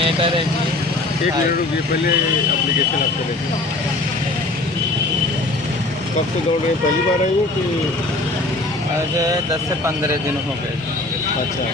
Matter है जी। एक minute रुकिए, पहले एप्लीकेशन आपको देखें। कब से दौड़ रहे हैं, पहली बार आई हो कि? आज 10 से 15 दिन हो गए। अच्छा,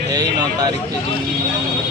यही 9 तारीख के दिन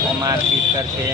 वो मारपीट करके।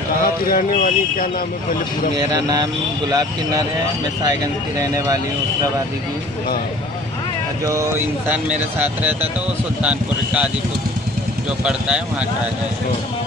कहाँ की रहने वाली, क्या नाम है पहले पूरा? मेरा नाम गुलाब किन्नर है, मैं साहिबगंज की रहने वाली हूँ, उसराबादी की। हाँ, जो इंसान मेरे साथ रहता था वो सुल्तानपुर काजीपुर जो पड़ता है वहाँ का है।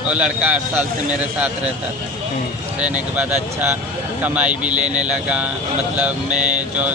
वो लड़का 8 साल से मेरे साथ रहता था। रहने के बाद अच्छा कमाई भी लेने लगा। मतलब मैं जो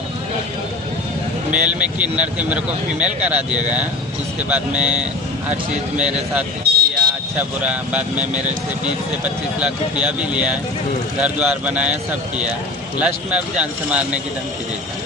मेल में किन्नर थी, मेरे को फीमेल करा दिया गया। उसके बाद में हर चीज़ मेरे साथ किया, अच्छा बुरा। बाद में मेरे से 20 से 25 लाख रुपया भी लिया है, घर द्वार बनाया, सब किया। लास्ट में अब जान से मारने की धमकी देता है।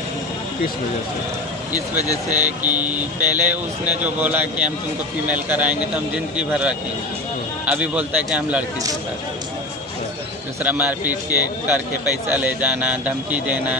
किस वजह से? इस वजह से कि पहले उसने जो बोला कि हम तुमको फीमेल कराएंगे तो हम ज़िंदगी भर रखेंगे, अभी बोलता है कि हम लड़की से साथ। दूसरा मारपीट के करके पैसा ले जाना, धमकी देना,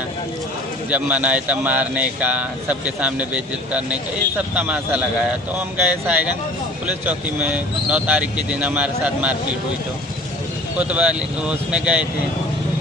जब मनाए तब मारने का, सबके सामने बेइज्जत करने का, ये सब तमाशा लगाया। तो हम गए साहिबगंज पुलिस चौकी में 9 तारीख के दिन हमारे साथ मारपीट हुई। तो कोतवाली उसमें गए थे,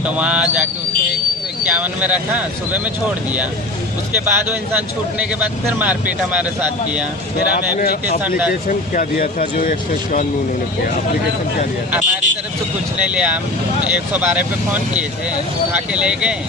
तो वहाँ जाके उसको 151 में रखा, सुबह में छोड़ दिया। उसके बाद वो इंसान छूटने के बाद फिर मारपीट हमारे साथ किया। फिर हम एप्लीकेशन क्या दिया था जो 151 में उन्होंने किया? एप्लीकेशन क्या दिया था? हमारी तरफ से कुछ नहीं लिया। हम 112 पे फ़ोन किए थे, उठा के ले गए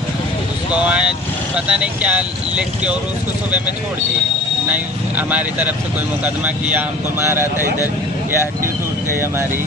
उसको, आए पता नहीं क्या लिख के और उसको सुबह में छोड़ दिए। नहीं हमारी तरफ से कोई मुकदमा किया, हमको मारा था इधर, या हड्डी टूट गई हमारी,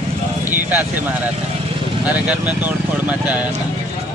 ईंटा से मारा था, हमारे घर में तोड़ फोड़ मचाया था।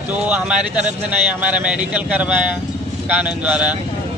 तो हमारी तरफ से नहीं हमारा मेडिकल करवाया कानून द्वारा,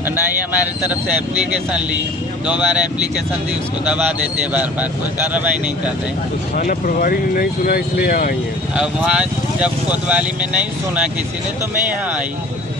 ना ही हमारी तरफ से एप्लीकेशन ली। 2 बार एप्लीकेशन दी, उसको दबा देते बार बार, कोई कार्रवाई नहीं कर रहे। तो थाना प्रभारी ने नहीं सुना इसलिए यहाँ आई है? अब वहाँ जब कोतवाली में नहीं सुना किसी ने तो मैं यहाँ आई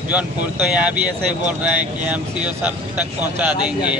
जौनपुर। तो यहाँ भी ऐसे ही बोल रहा है कि हम सीओ साहब तक पहुँचा देंगे।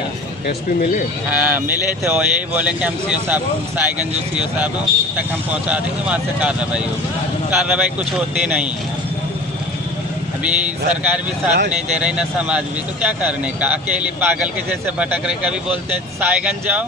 एसपी मिले? हाँ मिले थे, वो यही बोले कि हम सीओ साहब साहिबगंज जो सीओ साहब हैं तक हम पहुँचा देंगे, वहाँ से कार्रवाई होगी। कार्रवाई कुछ होती नहीं है। अभी सरकार भी साथ नहीं दे रही, ना समाज भी, तो क्या करने का। अकेले पागल के जैसे भटक रहे, कभी बोलते हैं साहिबगंज जाओ,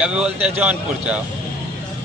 कभी बोलते हैं जौनपुर जाओ।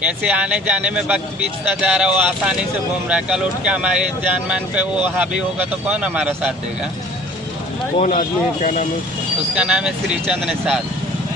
ऐसे आने जाने में वक्त बीतता जा रहा है, वो आसानी से घूम रहा है। कल उठ के हमारे जान मान पे वो हावी होगा तो कौन हमारा साथ देगा? कौन आदमी है, क्या नाम है? उसका नाम है श्रीचंद निषाद,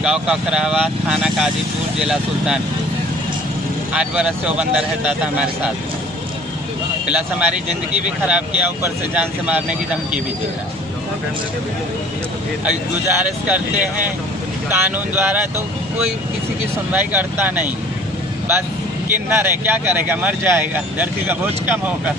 गाँव ककरावा, थाना काजीपुर, जिला सुल्तानपुर। 8 बरस से वो बंदा रहता था हमारे साथ। प्लस हमारी ज़िंदगी भी ख़राब किया, ऊपर से जान से मारने की धमकी भी दे रहा। गुजारिश करते हैं कानून द्वारा, तो कोई किसी की सुनवाई करता नहीं। बस किन्नर है, क्या करेगा, मर जाएगा, धरती का बोझ कम होगा,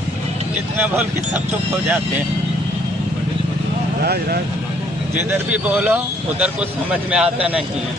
इतना बोल के सब चुप हो जाते हैं। जिधर भी बोलो उधर कुछ समझ में आता नहीं है,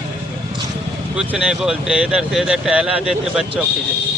कुछ नहीं बोलते, इधर से इधर टहला देते बच्चों की जैसे।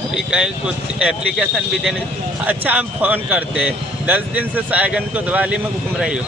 अभी कहीं कुछ एप्लीकेशन भी देने, अच्छा हम फ़ोन करते, 10 दिन से साहिबगंज कोतवाली में घूम रही हो,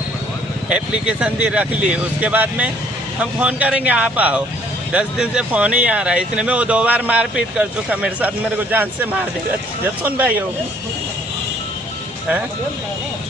एप्लीकेशन दी रख ली, उसके बाद में हम फ़ोन करेंगे आप आओ, 10 दिन से फ़ोन ही आ रहा है। इसने में वो 2 बार मारपीट कर चुका मेरे साथ, मेरे को जान से मार देगा। जब सुन भाई हो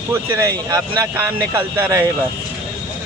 कुछ नहीं, अपना काम निकलता रहे बस।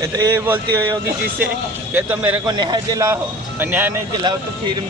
ये तो ये बोलती हो योगी जी से कि तो मेरे को न्याय दिलाओ, और न्याय नहीं दिलाओ तो फिर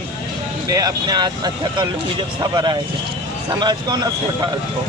मैं अपने आत्महत्या कर लूँगी जब सबर आएगा। समाज को न सरकार को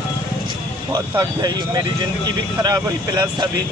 बहुत थक गई, मेरी ज़िंदगी भी ख़राब हुई, प्लस अभी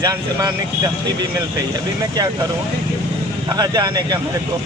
जान से मारने की धमकी भी मिल रही है। अभी मैं क्या करूँ, कहाँ जाने का, मेरे को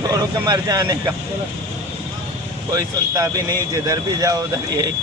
छोड़ो के मर जाने का। कोई सुनता भी नहीं, जिधर भी जाओ उधर यही,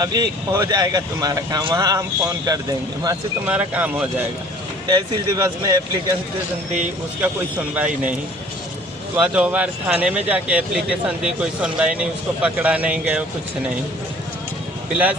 अभी हो जाएगा तुम्हारा काम, वहाँ हम फ़ोन कर देंगे, वहाँ से तुम्हारा काम हो जाएगा। तहसील दिवस में एप्लीकेशन दी, उसका कोई सुनवाई नहीं। वहाँ 2 बार थाने में जाके एप्लीकेशन दी, कोई सुनवाई नहीं, उसको पकड़ा नहीं गए, कुछ नहीं। प्लस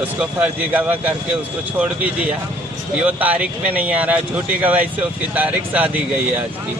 उसको फर्जी गवाह करके उसको छोड़ भी दिया। ये वो तारीख में नहीं आ रहा, झूठी गवाही से उसकी तारीख साधी गई है आज की।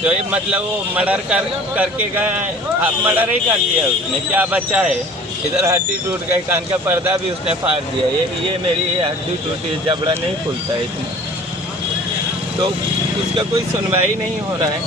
तो ये मतलब वो मर्डर करके गया है, आप मर्डर ही कर दिया उसने, क्या बचा है? इधर हड्डी टूट गई, कान का पर्दा भी उसने फाड़ दिया। ये मेरी हड्डी टूटी, जबड़ा नहीं खुलता है इसमें। तो उसका कोई सुनवाई नहीं हो रहा है,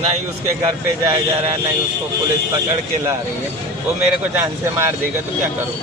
ना ही उसके घर पे जाया जा रहा है, ना ही उसको पुलिस पकड़ के ला रही है। वो मेरे को जान से मार देगा तो क्या करूँ?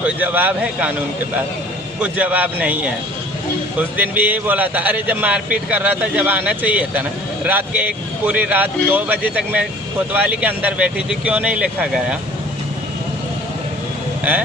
कोई जवाब है कानून के पास? कुछ जवाब नहीं है। उस दिन भी यही बोला था। अरे जब मारपीट कर रहा था जब आना चाहिए था ना। रात के पूरी रात 2 बजे तक मैं कोतवाली के अंदर बैठी थी, क्यों नहीं लिखा गया है?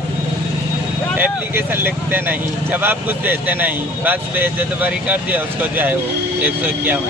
एप्लीकेशन लिखते नहीं, जवाब कुछ देते नहीं, बस बेइज्जती कर दिया उसको, जाए वो 151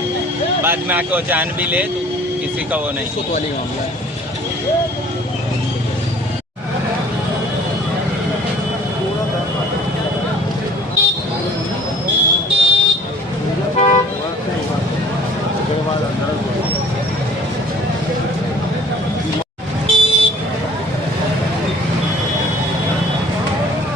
बाद में आके वो जान भी ले तो किसी का वो नहीं। कोतवाली मामला है।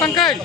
पंकज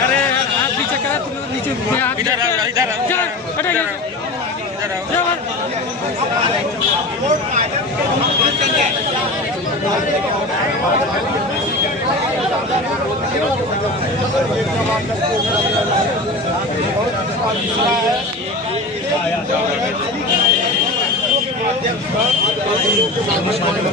अरे आप नीचे करा, तुम नीचे इधर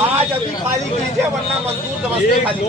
आज अभी खाली कीजिए वरना मजदूर दबस्ते खाली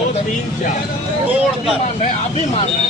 तोड़कर मैं अभी मान रहा हूँ।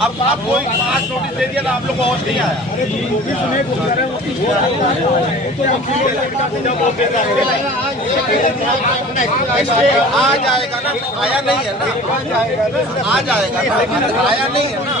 अब आप कोई 5 नोटिस दे दिया तो आप लोग को होश नहीं आया। आ जाएगा ना, आया नहीं है ना, आ जाएगा ना, आया नहीं है ना।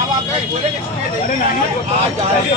अब आप बोलेंगे आ जाएगा,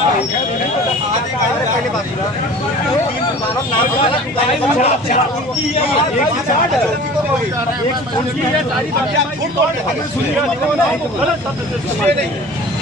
पहले बात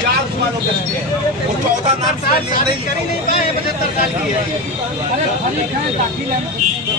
चार दुकानों के वो 14 नाम नहीं कर ही नहीं पाए, 75 साल की है।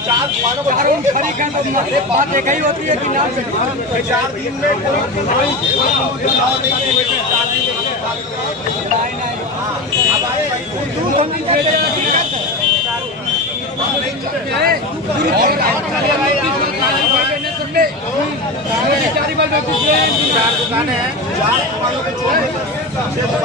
4 दुकानों को बात एक ही होती है कि 4 दिन में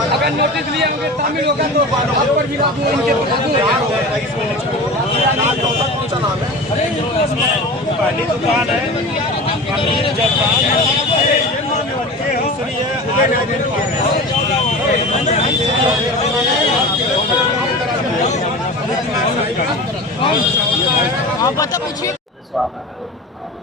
अगर नोटिस लिए होंगे तामिल होगा तो पर भी उनके पहली दुकान है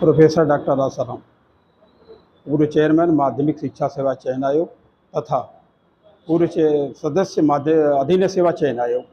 प्रोफेसर डॉक्टर आसाराम, पूर्व चेयरमैन माध्यमिक शिक्षा सेवा चयन आयोग तथा पूर्व सदस्य अधीन सेवा चयन आयोग।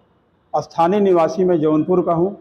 स्थानीय निवासी में जौनपुर का हूँ।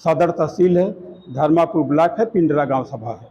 सदर तहसील है, धर्मापुर ब्लॉक है, पिंडरा गांव सभा है।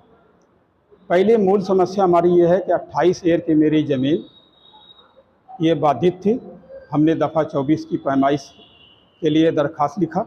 पहले मूल समस्या हमारी ये है कि 28 एकड़ की मेरी ज़मीन ये बाधित थी। हमने दफ़ा 24 की पैमाइश के लिए दरख्वास्त लिखा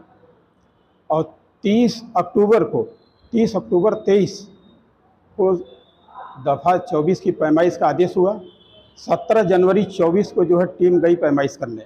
और 30 अक्टूबर 23 को दफ़ा 24 की पैमाइश का आदेश हुआ। 17 जनवरी 24 को जो है टीम गई पैमाइश करने।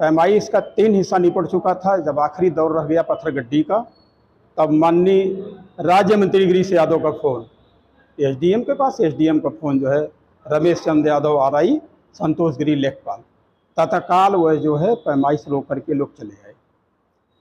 पैमाइश का 3 हिस्सा निपट चुका था। जब आखिरी दौर रह गया पत्थरगड्डी का, तब माननीय राज्य मंत्री गिरीश यादव का फ़ोन एसडीएम के पास, एसडीएम का फ़ोन जो है रमेश चंद्र यादव आरआई संतोष गिरी लेखपाल। तत्काल वह जो है पैमाइश रोक करके लोग चले आए।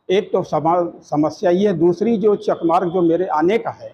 एक तो समस्या ये है। दूसरी जो चकमार्ग जो मेरे आने का है,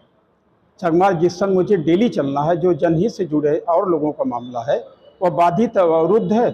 चकमार्ग जिस समय मुझे डेली चलना है, जो जनहित से जुड़े और लोगों का मामला है, वह बाधित अवरुद्ध है।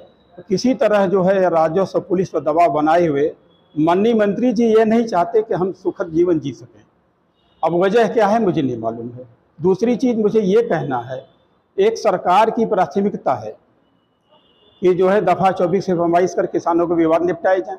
किसी तरह जो है राजस्व पुलिस पर दबाव बनाए हुए माननीय मंत्री जी ये नहीं चाहते कि हम सुखद जीवन जी सकें। अब वजह क्या है मुझे नहीं मालूम है। दूसरी चीज़ मुझे ये कहना है, एक सरकार की प्राथमिकता है कि जो है दफ़ा 24 से पैमाइश कर किसानों के विवाद निपटाए जाएं।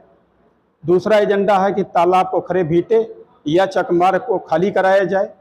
दूसरा एजेंडा है कि तालाब पोखरे भीटे या चकमार्ग को खाली कराया जाए।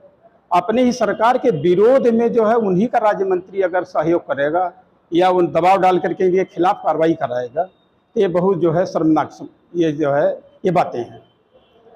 अपने ही सरकार के विरोध में जो है उन्हीं का राज्य मंत्री अगर सहयोग करेगा या उन दबाव डाल करके इनके खिलाफ कार्रवाई कराएगा, तो ये बहुत जो है शर्मनाक ये जो है ये बातें हैं।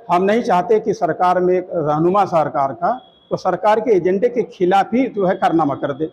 हम नहीं चाहते कि सरकार में एक रहनुमा सरकार का तो सरकार के एजेंडे के खिलाफ ही जो है कारनामा कर दे।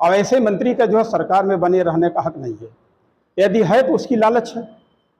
और ऐसे मंत्री का जो है सरकार में बने रहने का हक नहीं है। यदि है तो उसकी लालच है।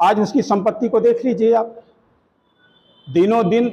आज उसकी संपत्ति को देख लीजिए आप, दिनों दिन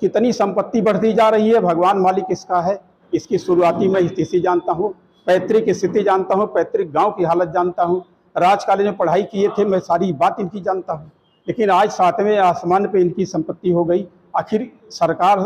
कितनी संपत्ति बढ़ती जा रही है। भगवान मालिक इसका है। इसकी शुरुआती मैं स्थिति जानता हूँ, पैतृक स्थिति जानता हूँ, पैतृक गांव की हालत जानता हूँ। राज कॉलेज में पढ़ाई किए थे, मैं सारी बात इनकी जानता हूँ। लेकिन आज 7वें आसमान पे इनकी संपत्ति हो गई। आखिर सरकार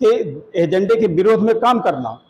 के एजेंडे के विरोध में काम करना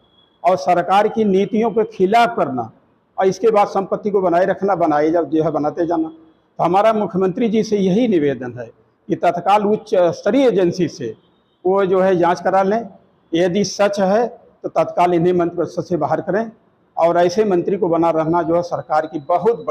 और सरकार की नीतियों के खिलाफ करना और इसके बाद संपत्ति को बनाए रखना, बनाए जब जो है बनाते जाना। तो हमारा मुख्यमंत्री जी से यही निवेदन है कि तत्काल उच्च स्तरीय एजेंसी से वो जो है जांच करा लें। यदि सच है तो तत्काल इन्हें मंत्रिपरिषद से बाहर करें। और ऐसे मंत्री को बना रहना जो है सरकार की बहुत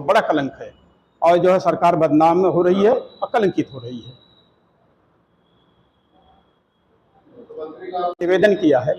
बड़ा कलंक है। और जो है सरकार बदनाम हो रही है और कलंकित हो रही है। निवेदन किया है,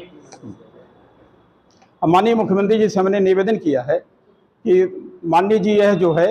माननीय मुख्यमंत्री जी से हमने निवेदन किया है कि माननीय जी यह जो है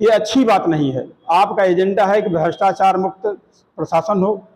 ये अच्छी बात नहीं है। आपका एजेंडा है कि भ्रष्टाचार मुक्त प्रशासन हो।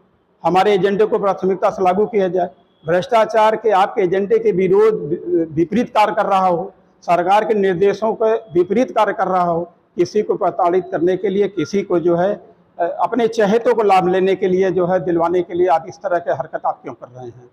हमारे एजेंडे को प्राथमिकता से लागू किया जाए। भ्रष्टाचार के आपके एजेंडे के विपरीत कार्य कर रहा हो, सरकार के निर्देशों के विपरीत कार्य कर रहा हो, किसी को प्रताड़ित करने के लिए, किसी को जो है अपने चहेतों को लाभ लेने के लिए जो है दिलवाने के लिए आप इस तरह के हरकत आप क्यों कर रहे हैं।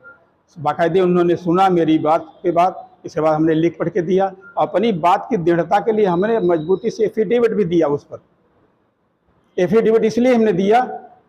बाकायदे उन्होंने सुना मेरी बात के बाद, इसके बाद हमने लिख पढ़ के दिया। अपनी बात की दृढ़ता के लिए हमने मजबूती से एफिडेविट भी दिया। उस पर एफिडेविट इसलिए हमने दिया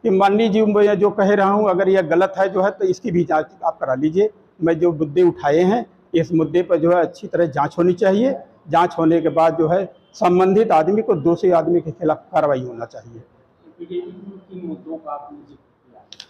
कि माननीय जी मैं जो कह रहा हूँ अगर यह गलत है जो है तो इसकी भी जांच आप करा लीजिए। मैं जो मुद्दे उठाए हैं इस मुद्दे पर जो है अच्छी तरह जांच होनी चाहिए। जांच होने के बाद जो है संबंधित आदमी को दोषी आदमी के खिलाफ कार्रवाई होना चाहिए।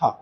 हाँ,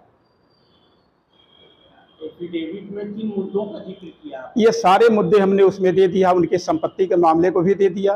एफिडेविट में किन मुद्दों का जिक्र किया? ये सारे मुद्दे हमने उसमें दे दिया। उनकी संपत्ति के मामले को भी दे दिया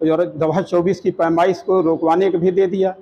और दफ़ा 24 की पैमाइश को रोकवाने का भी दे दिया,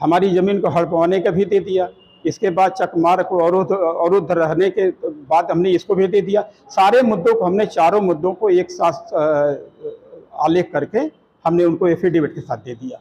हमारी ज़मीन को हड़पवाने का भी दे दिया। इसके बाद चकमार्ग को अवरुद्ध रहने के बाद हमने इसको भी दे दिया। सारे मुद्दों को हमने चारों मुद्दों को एक साथ आलेख करके हमने उनको एफिडेविट के साथ दे दिया।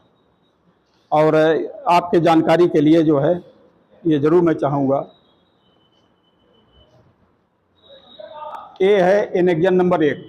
और आपके जानकारी के लिए जो है ये ज़रूर मैं चाहूँगा, ये है एनेक्जन नंबर 1।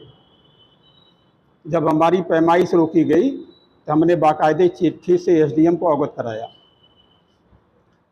जब हमारी पैमाइश रोकी गई तो हमने बाकायदे चिट्ठी से एसडीएम को अवगत कराया।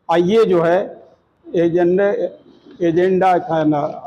और ये जो है एजेंडा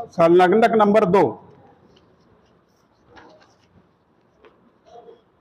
संलग्नक नंबर 2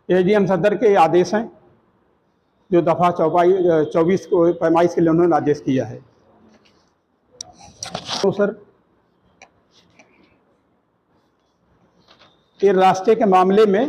एसडीएम सदर के आदेश हैं जो दफ़ा 24 को पैमाइश के लिए उन्होंने आदेश किया है। तो सर ये रास्ते के मामले में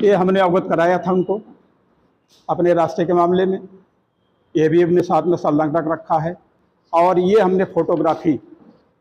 ये हमने अवगत कराया था उनको अपने रास्ते के मामले में। ये भी अपने साथ में संलग्न रखा है। और ये हमने फोटोग्राफी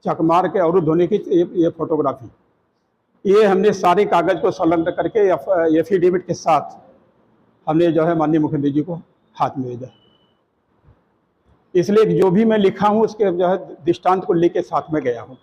चकमार्ग के अवरुद्ध होने की ये फोटोग्राफी ये हमने सारे कागज़ को संलग्न करके एफिडेविट के साथ हमने जो है माननीय मुख्यमंत्री जी को हाथ में भेजा। इसलिए जो भी मैं लिखा हूँ उसके जो है दृष्टांत को लेके साथ में गया हूँ।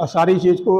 और सारी चीज़ को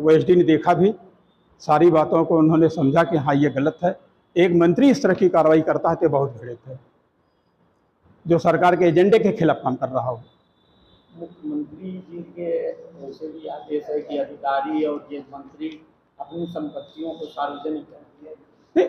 ओएसडी ने देखा भी, सारी बातों को उन्होंने समझा कि हाँ ये गलत है। एक मंत्री इस तरह की कार्रवाई करता है तो बहुत घृणित है, जो सरकार के एजेंडे के खिलाफ काम कर रहा हो। मुख्यमंत्री जी के ऐसे भी आदेश है कि अधिकारी और ये मंत्री अपनी संपत्तियों को सार्वजनिक करें।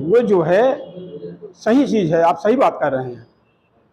वो जो है सही चीज़ है, आप सही बात कर रहे हैं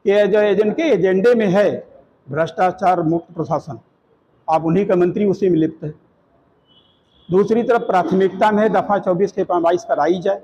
कि जो एजेंट के एजेंडे में है भ्रष्टाचार मुक्त प्रशासन, आप उन्हीं का मंत्री उसी में लिप्त है। दूसरी तरफ प्राथमिकता में दफ़ा 24 के पैमाइश कराई जाए,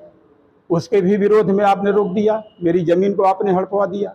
उसके भी विरोध में आपने रोक दिया। मेरी ज़मीन को आपने हड़पवा दिया।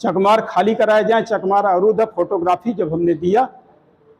चकमार खाली कराया जाए, चकमार अवरुद्ध। फोटोग्राफी जब हमने दिया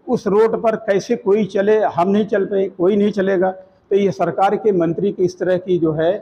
उस रोड पर कैसे कोई चले, हम नहीं चल पाए, कोई नहीं चलेगा। तो ये सरकार के मंत्री की इस तरह की जो है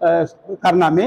करना में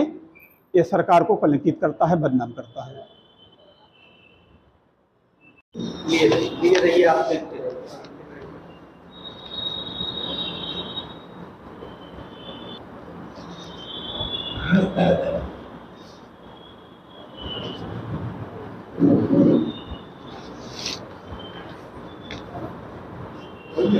ये सरकार को कलंकित करता है, बदनाम करता है। लिए रहिए आप देखते रहिए।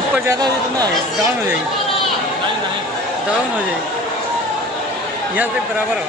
ऊपर ज़्यादा जितना डाउन हो जाएगी, डाउन हो जाएगी, यहाँ से बराबर हो।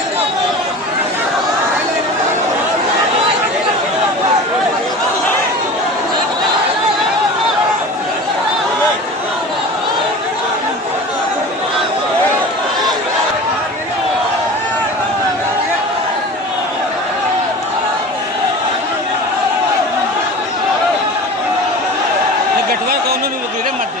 गठवा कौन रे मध्य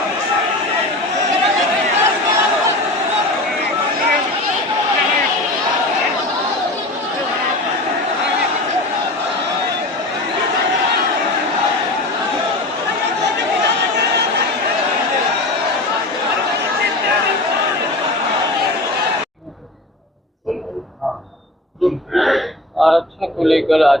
आरक्षण को लेकर आज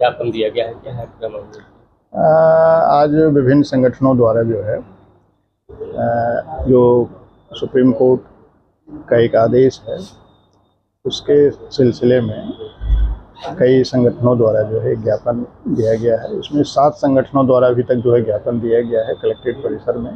ज्ञापन दिया गया है, क्या है क्रम? आज विभिन्न संगठनों द्वारा जो है जो सुप्रीम कोर्ट का एक आदेश है, उसके सिलसिले में कई संगठनों द्वारा जो है ज्ञापन दिया गया है। इसमें 7 संगठनों द्वारा अभी तक जो है ज्ञापन दिया गया है कलेक्ट्रेट परिसर में,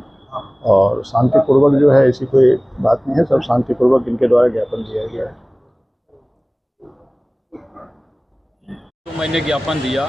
और शांतिपूर्वक जो है ऐसी कोई बात नहीं है, सब शांतिपूर्वक इनके द्वारा ज्ञापन दिया गया है। तो मैंने ज्ञापन दिया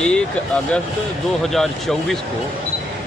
1 अगस्त 2024 को,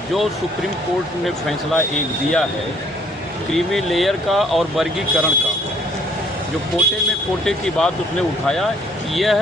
जो सुप्रीम कोर्ट ने फैसला एक दिया है क्रीमी लेयर का और वर्गीकरण का, जो कोटे की बात उसने उठाया, यह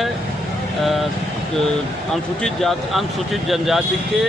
अनुसूचित जनजाति के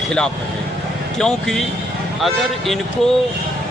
खिलाफ है। क्योंकि अगर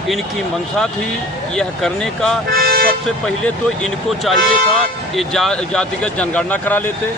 इनकी मंशा थी यह करने का, सबसे पहले तो इनको चाहिए था ये जातिगत जनगणना करा लेते,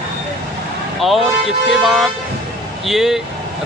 और इसके बाद ये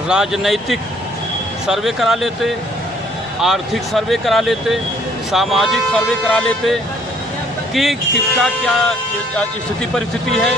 राजनैतिक सर्वे करा लेते, आर्थिक सर्वे करा लेते, सामाजिक सर्वे करा लेते कि किसका क्या स्थिति परिस्थिति है।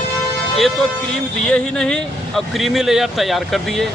ये तो क्रीम दिए ही नहीं, अब क्रीमी लेयर तैयार कर दिए।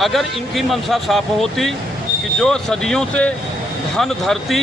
अगर इनकी मंशा साफ होती कि जो सदियों से धन, धरती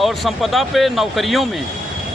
और संपदा पे नौकरियों में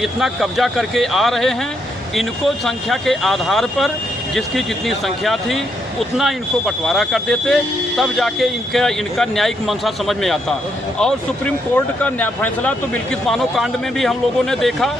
इतना कब्जा करके आ रहे हैं, इनको संख्या के आधार पर जिसकी जितनी संख्या थी उतना इनको बंटवारा कर देते, तब जाके इनका न्यायिक मंशा समझ में आता। और सुप्रीम कोर्ट का न्याय फैसला तो बिल्किस बानो कांड में भी हम लोगों ने देखा,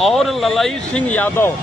और ललाई सिंह यादव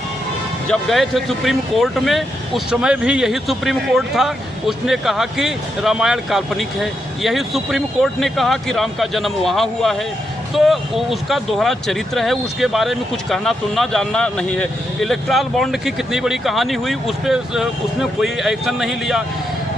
जब गए थे सुप्रीम कोर्ट में, उस समय भी यही सुप्रीम कोर्ट था, उसने कहा कि रामायण काल्पनिक है। यही सुप्रीम कोर्ट ने कहा कि राम का जन्म वहाँ हुआ है। तो उसका दोहरा चरित्र है, उसके बारे में कुछ कहना सुनना जानना नहीं है। इलेक्ट्रल बॉन्ड की कितनी बड़ी कहानी हुई, उस पर उसने कोई एक्शन नहीं लिया।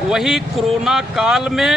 वही कोरोना काल में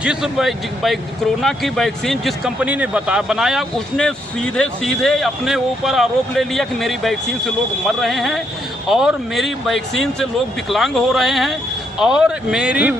जिस कोरोना की वैक्सीन जिस कंपनी ने बनाया, उसने सीधे अपने ऊपर आरोप ले लिया कि मेरी वैक्सीन से लोग मर रहे हैं और मेरी वैक्सीन से लोग विकलांग हो रहे हैं, और मेरी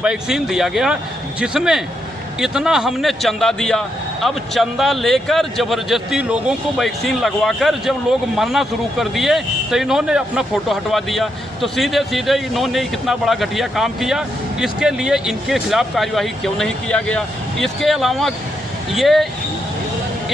वैक्सीन दिया गया जिसमें इतना हमने चंदा दिया। अब चंदा लेकर ज़बरदस्ती लोगों को वैक्सीन लगवाकर जब लोग मरना शुरू कर दिए तो इन्होंने अपना फ़ोटो हटवा दिया। तो सीधे इन्होंने कितना बड़ा घटिया काम किया, इसके लिए इनके खिलाफ़ कार्यवाही क्यों नहीं किया गया। इसके अलावा ये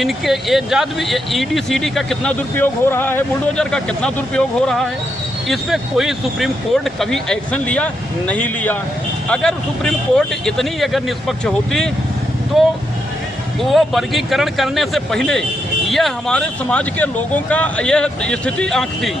इनके एजाद भी ED-CD का कितना दुरुपयोग हो रहा है, बुलडोजर का कितना दुरुपयोग हो रहा है, इस पर कोई सुप्रीम कोर्ट कभी एक्शन लिया नहीं लिया। अगर सुप्रीम कोर्ट इतनी अगर निष्पक्ष होती तो वो वर्गीकरण करने से पहले यह हमारे समाज के लोगों का यह स्थिति आंकती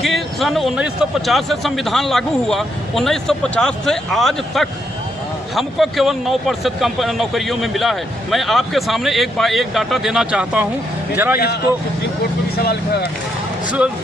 कि सन 1950 से संविधान लागू हुआ, 1950 से आज तक हमको केवल 9% नौकरियों में मिला है। मैं आपके सामने एक डाटा देना चाहता हूं, जरा इसको।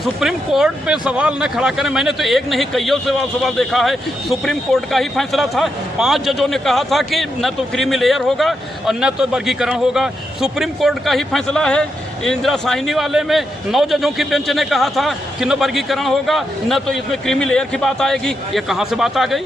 सुप्रीम कोर्ट पे सवाल न खड़ा करें, मैंने तो एक नहीं कईयों सवाल देखा है। सुप्रीम कोर्ट का ही फैसला था, 5 जजों ने कहा था कि न तो क्रीमी लेयर होगा और न तो वर्गीकरण होगा। सुप्रीम कोर्ट का ही फैसला है। इंदिरा साहिनी वाले में 9 जजों की बेंच ने कहा था कि न वर्गीकरण होगा न तो इसमें क्रीमी लेयर की बात आएगी। ये कहाँ से बात आ गई?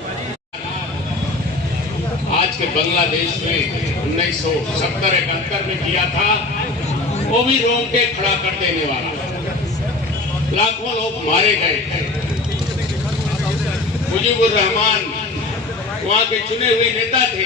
आज के बांग्लादेश में 1970-71 में किया था, वो भी रोक के खड़ा कर देने वाला। लाखों लोग मारे गए। मुजीबुर रहमान वहाँ के चुने हुए नेता थे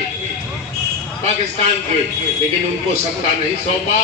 पाकिस्तान के, लेकिन उनको सत्ता नहीं सौंपा,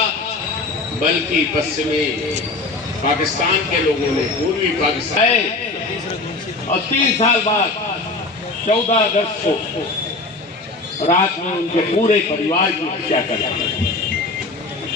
बल्कि पश्चिमी पाकिस्तान के लोगों ने पूर्वी पाकिस्तान। और 3 साल बाद 14 अगस्त को रात में उनके पूरे परिवार की हत्या कर दी।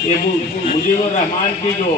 ये मुजीबुर रहमान की जो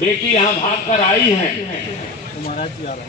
बेटी यहाँ भागकर आई है,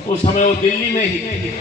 उस समय वो दिल्ली में ही थी,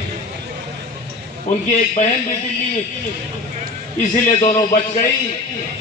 उनकी एक बहन भी दिल्ली में थी, इसीलिए दोनों बच गई,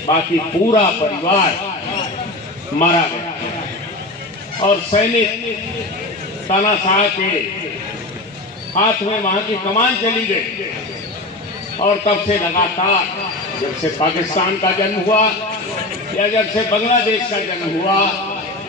बाकी पूरा परिवार मारा गया। और सैनिक तानाशाह के हाथ में वहां की कमान चली गई। और तब से लगातार, जब से पाकिस्तान का जन्म हुआ या जब से बांग्लादेश का जन्म हुआ,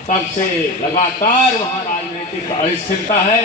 तब से लगातार वहाँ राजनीतिक अस्थिरता है।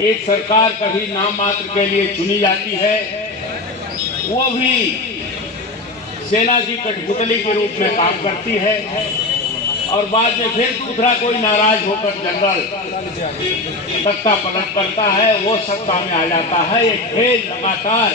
एक सरकार कभी नाम मात्र के लिए चुनी जाती है, वो भी सेना की कठपुतली के रूप में काम करती है, और बाद में फिर दूसरा कोई नाराज होकर जनरल सत्ता पलट करता है, वो सत्ता में आ जाता है। ये खेल लगातार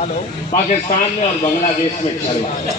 पाकिस्तान में और बांग्लादेश में चल रहा है।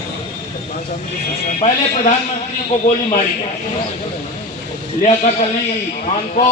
पहले प्रधानमंत्री को गोली मारी गई, लियाकत अली खान को,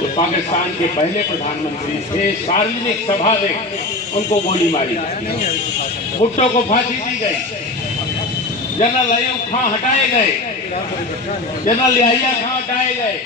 जो पाकिस्तान के पहले प्रधानमंत्री थे, सार्वजनिक सभा में उनको गोली मारी गई। भुट्टो को फांसी दी गई, जनरल अयूब खान हटाए गए, जनरल याहिया खान हटाए गए,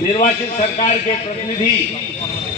निर्वाचित सरकार के प्रतिनिधि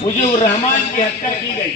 मुजीबुर रहमान की हत्या की गई।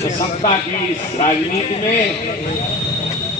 तो सत्ता की इस राजनीति में,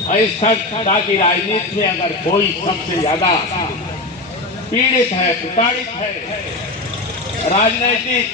अस्थिरता की राजनीति में अगर कोई सबसे ज्यादा पीड़ित है, प्रताड़ित है, राजनीतिक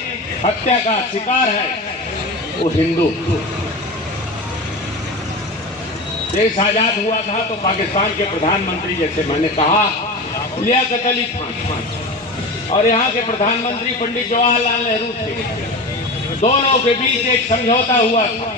हत्या का शिकार है, वो हिंदू। देश आजाद हुआ था तो पाकिस्तान के प्रधानमंत्री, जैसे मैंने कहा, लियाकत अली खान और यहाँ के प्रधानमंत्री पंडित जवाहरलाल नेहरू थे। दोनों के बीच एक समझौता हुआ था,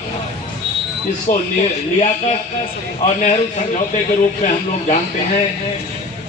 जिसको लियाकत और नेहरू समझौते के रूप में हम लोग जानते हैं।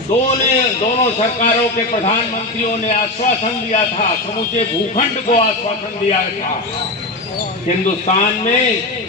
दोनों सरकारों के प्रधानमंत्रियों ने आश्वासन दिया था, समूचे भूखंड को आश्वासन दिया था, हिंदुस्तान में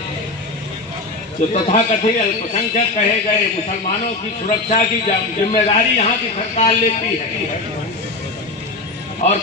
जो तथाकथित अल्पसंख्यक कहे गए मुसलमानों की सुरक्षा की जिम्मेदारी यहाँ की सरकार लेती है। और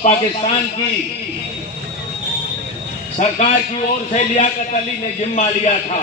पाकिस्तान की सरकार की ओर से लियाकत अली ने जिम्मा लिया था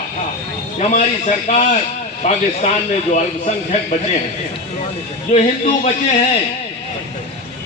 कि हमारी सरकार पाकिस्तान में जो अल्पसंख्यक बचे हैं, जो हिंदू बचे हैं,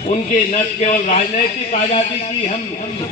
उनके न केवल राजनीतिक आजादी की हम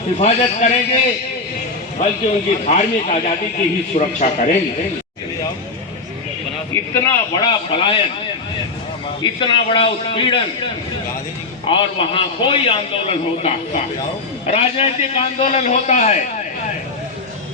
हिफाजत करेंगे, बल्कि उनकी धार्मिक आजादी की भी सुरक्षा करेंगे। इतना बड़ा पलायन, इतना बड़ा उत्पीड़न, और वहां कोई आंदोलन होता है, राजनीतिक आंदोलन होता है,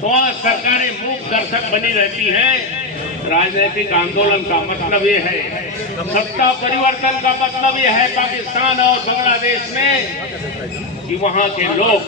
तो वहां सरकारें मूक दर्शक बनी रहती हैं। राजनीतिक आंदोलन का मतलब ये है, सत्ता परिवर्तन का मतलब ये है पाकिस्तान और बांग्लादेश में, कि वहाँ के लोग,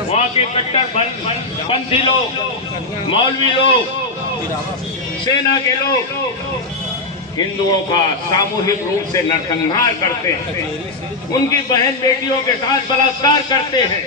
वहाँ के कट्टरपंथी लोग, मौलवी लोग, सेना के लोग हिंदुओं का सामूहिक रूप से नरसंहार करते हैं, उनकी बहन बेटियों के साथ बलात्कार करते हैं।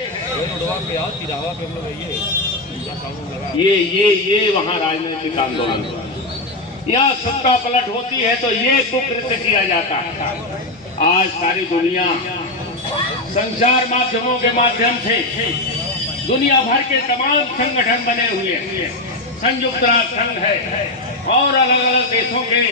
ये वहाँ राजनीतिक आंदोलन, यहाँ सत्ता पलट होती है तो ये कुकृत्य किया जाता है। आज सारी दुनिया संचार माध्यमों के माध्यम से दुनिया भर के तमाम संगठन बने हुए हैं, संयुक्त राष्ट्र संघ है और अलग अलग देशों के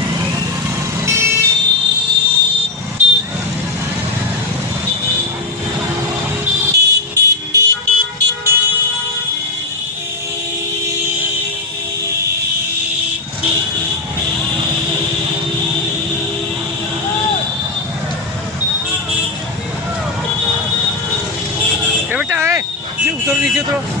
बेटा है जी, उतरो नीचे, उतरो उतरो।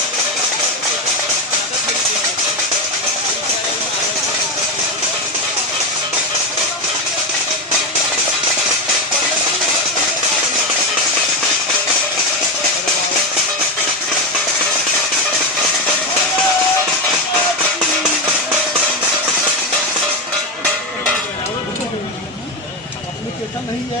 नहीं है,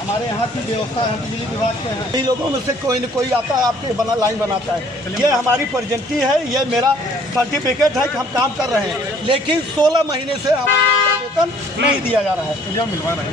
हमारे यहाँ की व्यवस्था है, बिजली विभाग के हैं। कई लोगों में से कोई न कोई आता है, आपके लाइन बनाता है। ये हमारी प्रेजेंटी है, ये मेरा सर्टिफिकेट है कि हम काम कर रहे हैं, लेकिन 16 महीने से हमारा वेतन नहीं दिया जा रहा है। जो मिलवा रहे हैं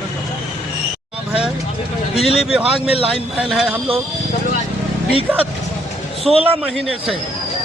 बिजली विभाग में लाइनमैन है हम लोग। विगत 16 महीने से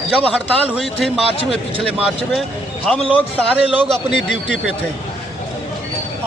जब हड़ताल हुई थी मार्च में, पिछले मार्च में, हम लोग सारे लोग अपनी ड्यूटी पे थे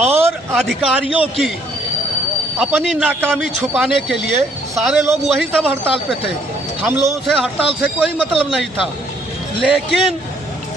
और अधिकारियों की अपनी नाकामी छुपाने के लिए सारे लोग वही सब हड़ताल पे थे। हम लोगों से हड़ताल से कोई मतलब नहीं था, लेकिन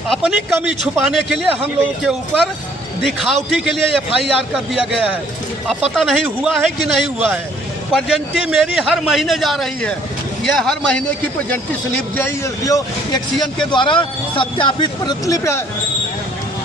अपनी कमी छुपाने के लिए हम लोगों के ऊपर दिखावटी के लिए FIR कर दिया गया है। अब पता नहीं हुआ है कि नहीं हुआ है। प्रेजेंटी मेरी हर महीने जा रही है, यह हर महीने की प्रेजेंटी स्लिप JSDO एक्सियन के द्वारा सत्यापित प्रतिलिपि है।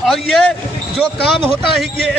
और ये जो काम होता है ये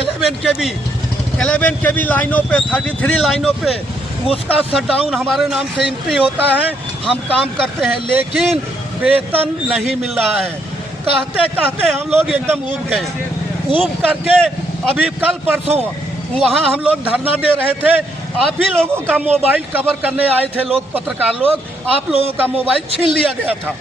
11 kV लाइनों पे, 33 लाइनों पे, उसका शटडाउन हमारे नाम से एंट्री होता है, हम काम करते हैं, लेकिन वेतन नहीं मिल रहा है। कहते कहते हम लोग एकदम ऊब गए। ऊब करके अभी कल परसों वहाँ हम लोग धरना दे रहे थे। आप ही लोगों का मोबाइल कवर करने आए थे लोग, पत्रकार लोग, आप लोगों का मोबाइल छीन लिया गया था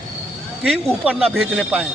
कि ऊपर ना भेजने पाएँ।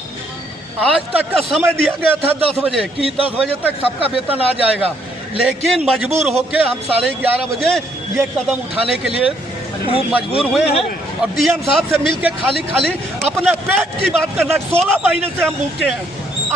आज तक का समय दिया गया था 10 बजे कि 10 बजे तक सबका वेतन आ जाएगा, लेकिन मजबूर होकर हम 11:30 बजे ये कदम उठाने के लिए वो मजबूर हुए हैं। और DM साहब से मिलके खाली अपने पेट की बात करना। 16 महीने से हम भूखे हैं।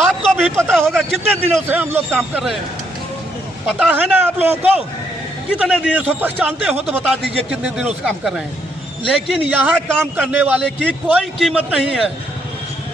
आपको भी पता होगा कितने दिनों से हम लोग काम कर रहे हैं, पता है ना आप लोगों को? कितने दिनों से पहचानते हो तो बता दीजिए कितने दिनों से काम कर रहे हैं। लेकिन यहाँ काम करने वाले की कोई कीमत नहीं है।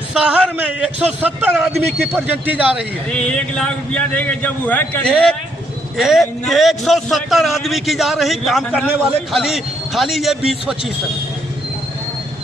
शहर में 170 आदमी की प्रेजेंटी जा रही है। 1 लाख रुपया देगा जब वो है 170 आदमी की जा रही। काम करने वाले खाली ये 20-25 है।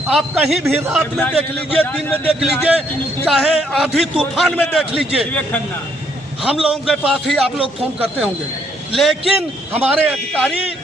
आप कहीं भी रात में देख लीजिए, दिन में देख लीजिए, चाहे आधी तूफान में देख लीजिए, हम लोगों के पास ही आप लोग फोन करते होंगे। लेकिन हमारे अधिकारी,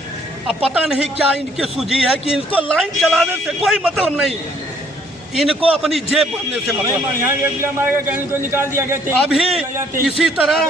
अब पता नहीं क्या इनकी सूझी है कि इनको लाइन चलाने से कोई मतलब नहीं, इनको अपनी जेब भरने से मतलब। निकाल दिया गया। अभी इसी तरह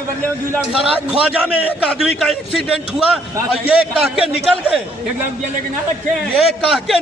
सराय ख्वाजा में एक आदमी का एक्सीडेंट हुआ और ये कह के निकल गए, ये कह के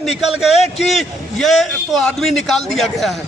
निकल गए कि ये तो आदमी निकाल दिया गया है,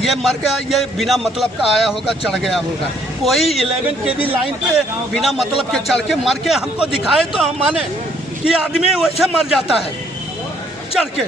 ये मर गया, ये बिना मतलब का आया होगा, चढ़ गया होगा। कोई 11 kV लाइन पे बिना मतलब के चढ़ के मर के हमको दिखाए तो हम माने कि आदमी वैसे मर जाता है। चढ़ के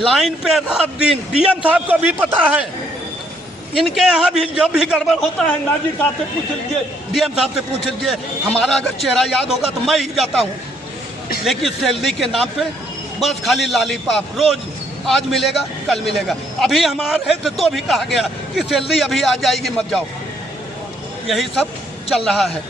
लाइन पे रात दिन, डीएम साहब को भी पता है, इनके यहाँ भी जब भी गड़बड़ होता है नाजिर साहब से पूछ लीजिए, डीएम साहब से पूछ लीजिए, हमारा अगर चेहरा याद होगा तो मैं ही जाता हूँ। लेकिन सैलरी के नाम पे बस खाली लालीपाप, रोज आज मिलेगा कल मिलेगा। अभी हम आ रहे थे तो भी कहा गया कि सैलरी अभी आ जाएगी मत जाओ। यही सब चल रहा है।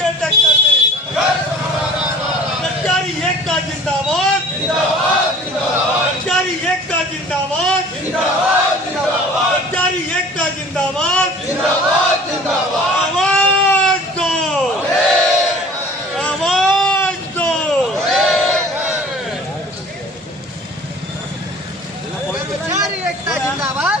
जिंदाबाद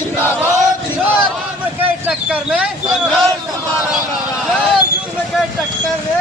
जिंदाबाद जुर्म के टक्कर में जुर्म के टक्कर में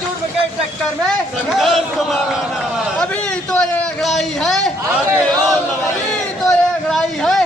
जुर्म के टक्कर में अभी तो ये अगड़ाई है, अभी तो ये अगड़ाई है,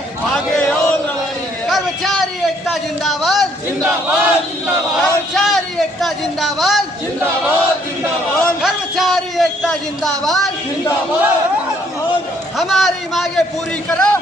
कर्मचारी एकता जिंदाबाद जिंदाबाद कर्मचारी एकता जिंदाबाद जिंदाबाद कर्मचारी एकता जिंदाबाद जिंदाबाद। हमारी मांगे पूरी करो।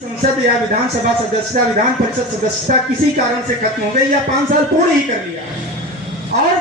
संसद या विधानसभा सदस्यता, विधान परिषद सदस्यता किसी कारण से खत्म हो गई या 5 साल पूरे ही कर लिया और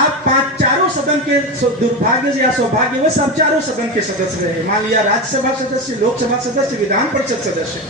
आप चारों सदन के दुर्भाग्य या सौभाग्य वो सब चारों सदन के सदस्य रहे। मान लिया राज्यसभा सदस्य, लोकसभा सदस्य, विधान परिषद सदस्य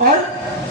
और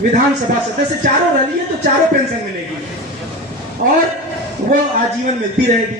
विधानसभा सदस्य चारों रह लिए तो चारों पेंशन मिलेगी और वो आजीवन मिलती रहेगी।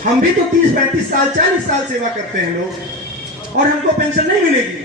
हम भी तो 30-35 साल 40 साल सेवा करते हैं लोग और हमको पेंशन नहीं मिलेगी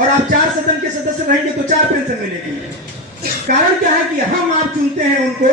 और आप 4 सदन के सदस्य रहेंगे तो 4 पेंशन मिलेगी। कारण क्या है कि हम आप चुनते हैं उनको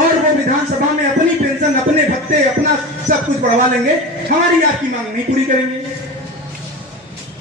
और वो विधानसभा में अपनी पेंशन, अपने भत्ते, अपना सब कुछ बढ़वा लेंगे, हमारी आपकी मांग नहीं पूरी करेंगे।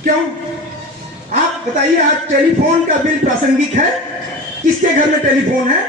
क्यों? आप बताइए, आज टेलीफोन का बिल प्रासंगिक है? किसके घर में टेलीफोन है?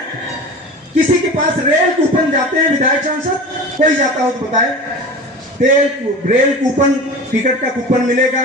किसी के पास रेल कूपन जाते हैं विधायक सांसद? कोई जाता हो तो बताए। रेल कूपन, टिकट का कूपन मिलेगा,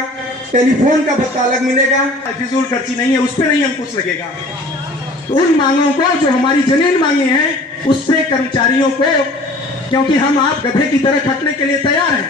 टेलीफोन का भत्ता अलग मिलेगा, फिजूल खर्ची नहीं है, उस पर नहीं अंकुश लगेगा। तो उन मांगों को जो हमारी जमीन मांगे हैं उससे कर्मचारियों को, क्योंकि हम आप गधे की तरह खटने के लिए तैयार हैं,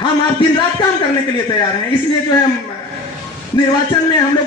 हम आप दिन रात काम करने के लिए तैयार हैं। इसलिए जो है निर्वाचन में हम लोग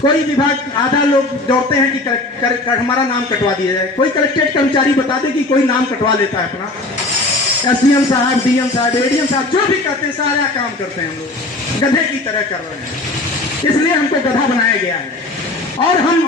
कोई विभाग, आधा लोग दौड़ते हैं कि हमारा नाम कटवा दिया जाए। कोई कलेक्टेड कर्मचारी बता दे कि कोई नाम कटवा लेता है अपना। एसडीएम साहब, डीएम साहब, एडीएम साहब जो भी करते हैं सारा काम करते हैं हम लोग, गधे की तरह कर रहे हैं। इसलिए हमको गधा बनाया गया है और हम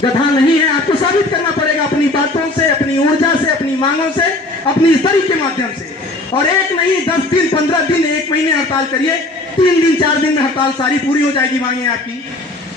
गधा नहीं है। आपको साबित करना पड़ेगा अपनी बातों से, अपनी ऊर्जा से, अपनी मांगों से, अपनी स्तरी के माध्यम से। और एक नहीं 10 दिन, 15 दिन, 1 महीने हड़ताल करिए, 3 दिन 4 दिन में हड़ताल सारी पूरी हो जाएगी मांगे आपकी।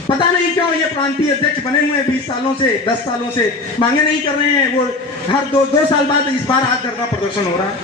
पता नहीं क्यों ये प्रांतीय अध्यक्ष बने हुए 20 सालों से, 10 सालों से मांगे नहीं कर रहे हैं। वो हर 2 साल बाद इस बार आज धरना प्रदर्शन हो रहा है।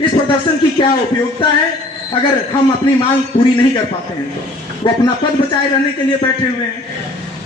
इस प्रदर्शन की क्या उपयोगिता है अगर हम अपनी मांग पूरी नहीं कर पाते हैं? तो वो अपना पद बचाए रहने के लिए बैठे हुए हैं।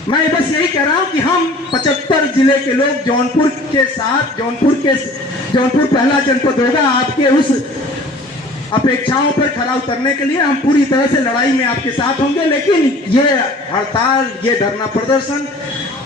मैं बस यही कह रहा हूं कि हम 75 जिले के लोग जौनपुर के साथ, जौनपुर पहला जनपद होगा, आपके उस अपेक्षाओं पर खरा उतरने के लिए हम पूरी तरह से लड़ाई में आपके साथ होंगे। लेकिन ये हड़ताल, ये धरना प्रदर्शन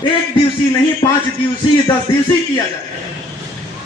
1 दिवसीय नहीं, 5 दिवसीय, 10 दिवसीय किया जाए,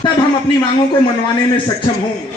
तब हम अपनी मांगों को मनवाने में सक्षम होंगे।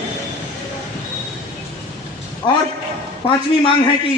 और 5वीं मांग है कि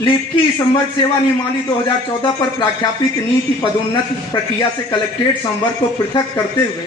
लिपकी संवर्ग सेवा नियमावली 2014 पर प्रख्यापित नीति पदोन्नति प्रक्रिया से कलेक्टेड संवर्ग को पृथक करते हुए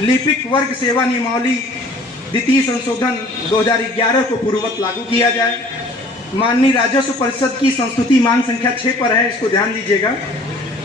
लिपिक वर्ग सेवा नियमावली द्वितीय संशोधन 2011 को पूर्ववत लागू किया जाए। माननीय राजस्व परिषद की संस्तुति मांग संख्या 6 पर है, इसको ध्यान दीजिएगा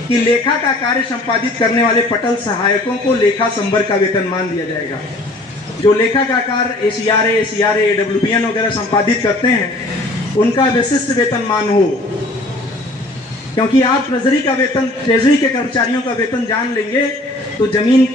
कि लेखा का कार्य संपादित करने वाले पटल सहायकों को लेखा संवर्ग का वेतनमान दिया जाएगा। जो लेखा का कार्य ACRA, AWBN वगैरह संपादित करते हैं उनका विशिष्ट वेतनमान हो, क्योंकि आप ट्रेजरी के कर्मचारियों का वेतन जान लेंगे तो जमीन,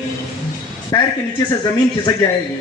पैर के नीचे से जमीन खिसक जाएगी।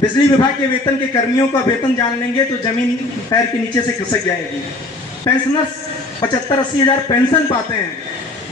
बिजली विभाग के वेतन के कर्मियों का वेतन जान लेंगे तो जमीन पैर के नीचे से खिसक जाएगी। पेंशनर्स 75-80 हज़ार पेंशन पाते हैं,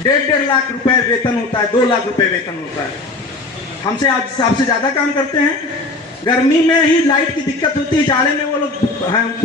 1.5 लाख रुपए वेतन होता है, 2 लाख रुपए वेतन होता है। हमसे आज आपसे ज़्यादा काम करते हैं। गर्मी में ही लाइट की दिक्कत होती है, जाड़े में वो लोग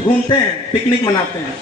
घूमते हैं, पिकनिक मनाते हैं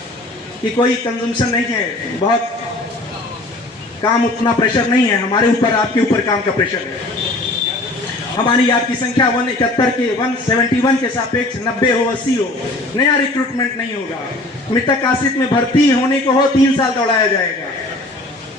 कि कोई कंजम्पशन नहीं है, बहुत काम, उतना प्रेशर नहीं है हमारे ऊपर, आपके ऊपर काम का प्रेशर है। हमारी आपकी संख्या 171 के सापेक्ष 90 हो, 80 हो, नया रिक्रूटमेंट नहीं होगा। मृतक आश्रित में भर्ती होने को हो 3 साल दौड़ाया जाएगा,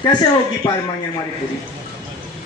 कैसे होगी पार मांगे हमारी पूरी।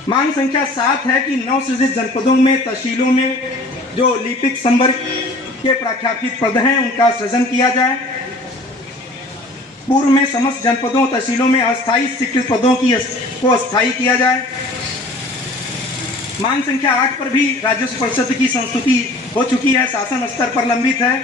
मांग संख्या 7 है कि 9 सृजित जनपदों में, तहसीलों में जो लिपिक संवर्ग के प्रख्यापित पद हैं उनका सृजन किया जाए। पूर्व में समस्त जनपदों, तहसीलों में अस्थायी स्वीकृत पदों को अस्थायी किया जाए। मांग संख्या 8 पर भी राजस्व परिषद की संस्तुति हो चुकी है, शासन स्तर पर लंबित है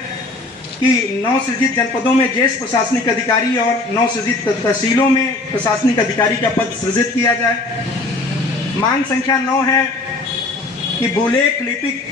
कि 9 सृजित जनपदों में ज्येष्ठ प्रशासनिक अधिकारी और 9 सृजित तहसीलों में प्रशासनिक अधिकारी का पद सृजित किया जाए। मांग संख्या 9 है कि भूलेख लिपिक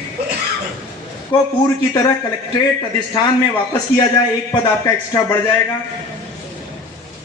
को पूर्व की तरह कलेक्ट्रेट अधिष्ठान में वापस किया जाए, 1 पद आपका एक्स्ट्रा बढ़ जाएगा।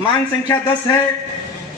मांग संख्या 10 है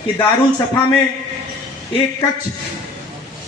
कि दारुल सफा में एक कक्ष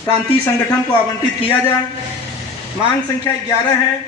प्रांतीय संगठन को आवंटित किया जाए। मांग संख्या 11 है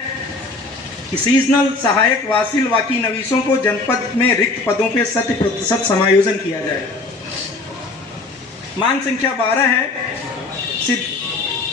कि सीजनल सहायक वासिल वाकी नवीसों को जनपद में रिक्त पदों पे 100% समायोजन किया जाए। मांग संख्या 12 है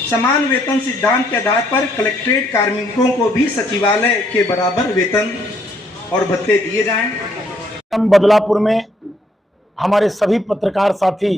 समान वेतन सिद्धांत के आधार पर कलेक्ट्रेट कार्मिकों को भी सचिवालय के बराबर वेतन और भत्ते दिए जाएं। हम बदलापुर में हमारे सभी पत्रकार साथी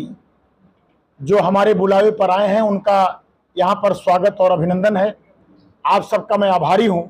जो हमारे बुलावे पर आए हैं उनका यहाँ पर स्वागत और अभिनंदन है। आप सबका मैं आभारी हूँ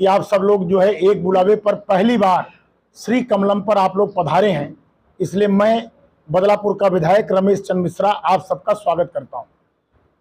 कि आप सब लोग जो है एक बुलावे पर पहली बार श्री कमलम पर आप लोग पधारे हैं, इसलिए मैं बदलापुर का विधायक रमेश चंद्र मिश्रा आप सबका स्वागत करता हूँ।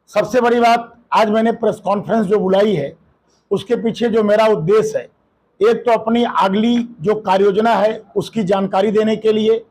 सबसे बड़ी बात, आज मैंने प्रेस कॉन्फ्रेंस जो बुलाई है उसके पीछे जो मेरा उद्देश्य है, एक तो अपनी अगली जो कार्य योजना है उसकी जानकारी देने के लिए,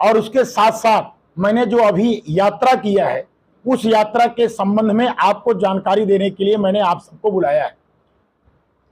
और उसके साथ साथ मैंने जो अभी यात्रा किया है उस यात्रा के संबंध में आपको जानकारी देने के लिए मैंने आप सबको बुलाया है।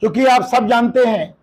क्योंकि आप सब जानते हैं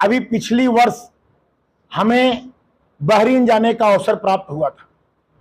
अभी पिछली वर्ष हमें बहरीन जाने का अवसर प्राप्त हुआ था,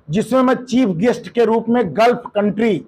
जिसमें मैं चीफ गेस्ट के रूप में गल्फ कंट्री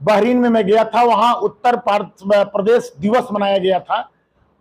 बहरीन में मैं गया था। वहां उत्तर प्रदेश दिवस मनाया गया था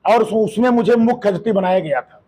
और उसमें मुझे मुख्य अतिथि बनाया गया था,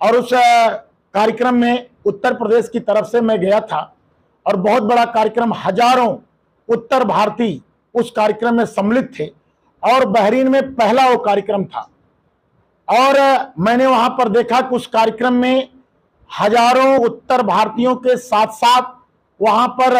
और उस कार्यक्रम में उत्तर प्रदेश की तरफ से मैं गया था और बहुत बड़ा कार्यक्रम, हजारों उत्तर भारतीय उस कार्यक्रम में सम्मिलित थे और बहरीन में पहला वो कार्यक्रम था। और मैंने वहां पर देखा कि उस कार्यक्रम में हजारों उत्तर भारतीयों के साथ साथ वहां पर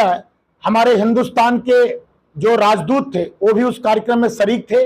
हमारे हिंदुस्तान के जो राजदूत थे वो भी उस कार्यक्रम में शरीक थे,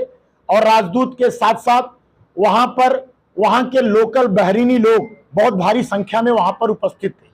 और राजदूत के साथ साथ वहां पर वहां के लोकल बहरीनी लोग बहुत भारी संख्या में वहां पर उपस्थित थे।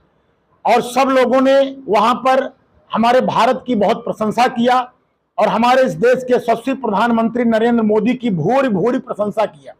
और सब लोगों ने वहां पर हमारे भारत की बहुत प्रशंसा किया और हमारे इस देश के यशस्वी प्रधानमंत्री नरेंद्र मोदी की भूरी भूरी प्रशंसा किया।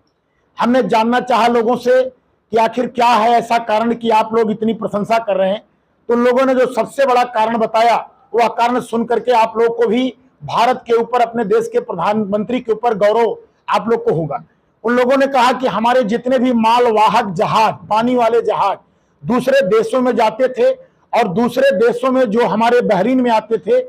हमने जानना चाहा लोगों से कि आखिर क्या है ऐसा कारण कि आप लोग इतनी प्रशंसा कर रहे हैं, तो लोगों ने जो सबसे बड़ा कारण बताया वह कारण सुन करके आप लोग को भी भारत के ऊपर, अपने देश के प्रधानमंत्री के ऊपर गौरव आप लोग को होगा। उन लोगों ने कहा कि हमारे जितने भी मालवाहक जहाज, पानी वाले जहाज दूसरे देशों में जाते थे और दूसरे देशों में जो हमारे बहरीन में आते थे,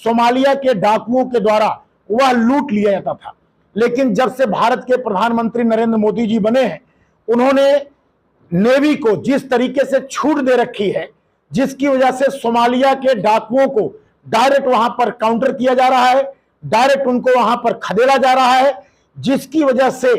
सोमालिया के डाकुओं के द्वारा वह लूट लिया जाता था। लेकिन जब से भारत के प्रधानमंत्री नरेंद्र मोदी जी बने हैं, उन्होंने नेवी को जिस तरीके से छूट दे रखी है, जिसकी वजह से सोमालिया के डाकुओं को डायरेक्ट वहां पर काउंटर किया जा रहा है, डायरेक्ट उनको वहां पर खदेड़ा जा रहा है, जिसकी वजह से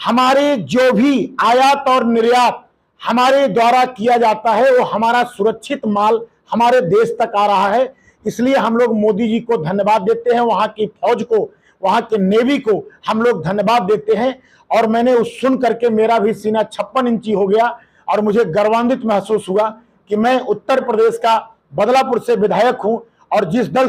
हमारे जो भी आयात और निर्यात हमारे द्वारा किया जाता है वो हमारा सुरक्षित माल हमारे देश तक आ रहा है। इसलिए हम लोग मोदी जी को धन्यवाद देते हैं, वहां की फौज को, वहां के नेवी को हम लोग धन्यवाद देते हैं। और मैंने उस सुन करके मेरा भी सीना 56 इंची हो गया और मुझे गर्वान्वित महसूस हुआ कि मैं उत्तर प्रदेश का बदलापुर से विधायक हूं और जिस दल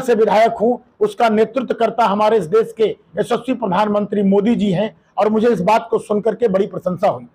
से विधायक हूं उसका नेतृत्व करता हमारे इस देश के यशस्वी प्रधानमंत्री मोदी जी हैं, और मुझे इस बात को सुनकर के बड़ी प्रशंसा हुई।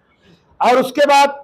और उसके बाद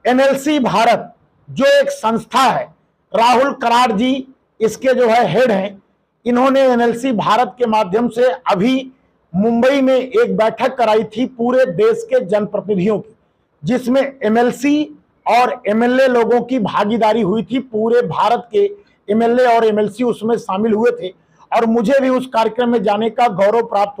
एनएलसी भारत जो एक संस्था है, राहुल कराड़ जी इसके जो है हेड हैं, इन्होंने एनएलसी भारत के माध्यम से अभी मुंबई में एक बैठक कराई थी पूरे देश के जनप्रतिनिधियों की, जिसमें एमएलसी और एमएलए लोगों की भागीदारी हुई थी। पूरे भारत के एमएलए और एमएलसी उसमें शामिल हुए थे और मुझे भी उस कार्यक्रम में जाने का गौरव प्राप्त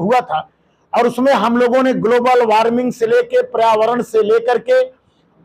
हुआ था। और उसमें हम लोगों ने ग्लोबल वार्मिंग से लेकर, पर्यावरण से लेकर के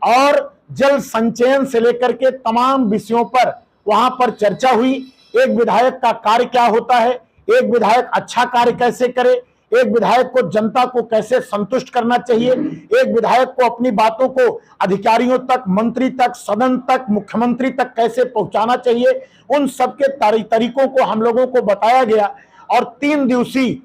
और जल संचयन से लेकर के तमाम विषयों पर वहां पर चर्चा हुई। एक विधायक का कार्य क्या होता है, एक विधायक अच्छा कार्य कैसे करे, एक विधायक को जनता को कैसे संतुष्ट करना चाहिए, एक विधायक को अपनी बातों को अधिकारियों तक, मंत्री तक, सदन तक, मुख्यमंत्री तक कैसे पहुंचाना चाहिए, उन सबके तरीकों को हम लोगों को बताया गया। और 3 दिवसीय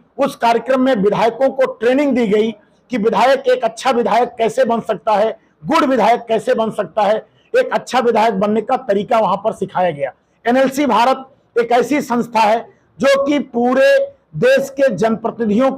उस कार्यक्रम में विधायकों को ट्रेनिंग दी गई कि विधायक एक अच्छा विधायक कैसे बन सकता है, गुड विधायक कैसे बन सकता है, एक अच्छा विधायक बनने का तरीका वहां पर सिखाया गया। एनएलसी भारत एक ऐसी संस्था है जो कि पूरे देश के जनप्रतिनिधियों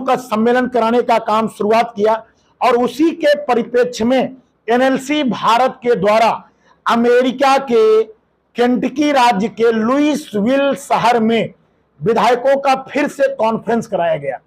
का सम्मेलन कराने का काम शुरुआत किया। और उसी के परिप्रेक्ष्य में एनएलसी भारत के द्वारा अमेरिका के केंटकी राज्य के लुइसविल शहर में विधायकों का फिर से कॉन्फ्रेंस कराया गया।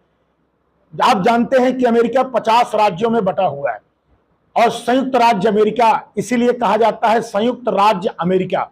आप जानते हैं कि अमेरिका 50 राज्यों में बटा हुआ है और संयुक्त राज्य अमेरिका इसीलिए कहा जाता है संयुक्त राज्य अमेरिका।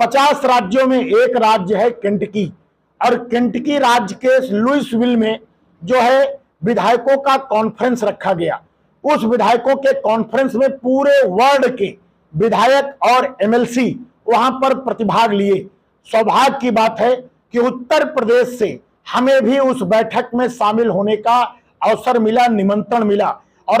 50 राज्यों में एक राज्य है केंटकी, और केंटकी राज्य के लुइसविल में जो है विधायकों का कॉन्फ्रेंस रखा गया। उस विधायकों के कॉन्फ्रेंस में पूरे वर्ल्ड के विधायक और एमएलसी वहां पर प्रतिभाग लिए। सौभाग्य की बात है कि उत्तर प्रदेश से हमें भी उस बैठक में शामिल होने का अवसर मिला, निमंत्रण मिला, और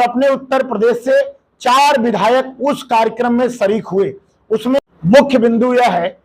अपने उत्तर प्रदेश से 4 विधायक उस कार्यक्रम में शरीक हुए। उसमें मुख्य बिंदु यह है,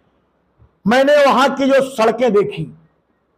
मैंने वहां की जो सड़कें देखी,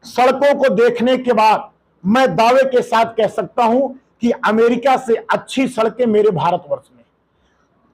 सड़कों को देखने के बाद मैं दावे के साथ कह सकता हूं कि अमेरिका से अच्छी सड़कें मेरे भारतवर्ष में।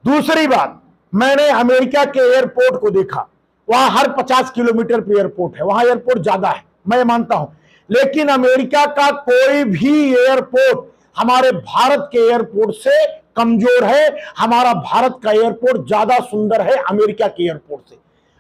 दूसरी बात, मैंने अमेरिका के एयरपोर्ट को देखा। वहां हर 50 किलोमीटर पे एयरपोर्ट है, वहां एयरपोर्ट ज्यादा है, मैं मानता हूं, लेकिन अमेरिका का कोई भी एयरपोर्ट हमारे भारत के एयरपोर्ट से कमजोर है। हमारा भारत का एयरपोर्ट ज्यादा सुंदर है अमेरिका के एयरपोर्ट से।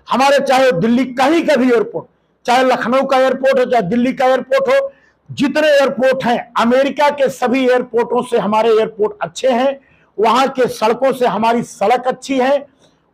हमारे चाहे दिल्ली कहीं का भी एयरपोर्ट, चाहे लखनऊ का एयरपोर्ट हो, चाहे दिल्ली का एयरपोर्ट हो, जितने एयरपोर्ट हैं अमेरिका के सभी एयरपोर्टों से हमारे एयरपोर्ट अच्छे हैं। वहां के सड़कों से हमारी सड़क अच्छी है,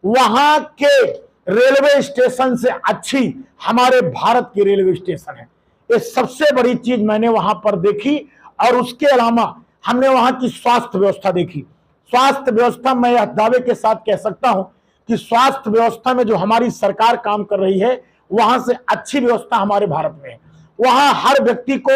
वहां के रेलवे स्टेशन से अच्छी हमारे भारत की रेलवे स्टेशन है। ये सबसे बड़ी चीज मैंने वहां पर देखी। और उसके अलावा हमने वहां की स्वास्थ्य व्यवस्था देखी। स्वास्थ्य व्यवस्था, मैं यह दावे के साथ कह सकता हूं कि स्वास्थ्य व्यवस्था में जो हमारी सरकार काम कर रही है, वहां से अच्छी व्यवस्था हमारे भारत में है। वहां हर व्यक्ति को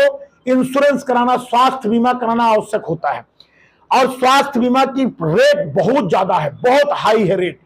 इंश्योरेंस कराना, स्वास्थ्य बीमा कराना आवश्यक होता है, और स्वास्थ्य बीमा की रेट बहुत ज्यादा है, बहुत हाई है रेट।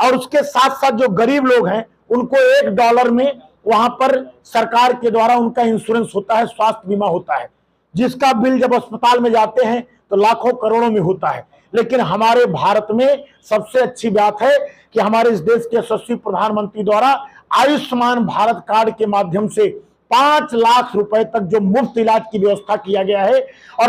और उसके साथ साथ जो गरीब लोग हैं उनको $1 में वहां पर सरकार के द्वारा उनका इंश्योरेंस होता है, स्वास्थ्य बीमा होता है, जिसका बिल जब अस्पताल में जाते हैं तो लाखों करोड़ों में होता है। लेकिन हमारे भारत में सबसे अच्छी बात है कि हमारे इस देश के यशस्वी प्रधानमंत्री द्वारा आयुष्मान भारत कार्ड के माध्यम से 5 लाख रुपए तक जो मुफ्त इलाज की व्यवस्था किया गया है। और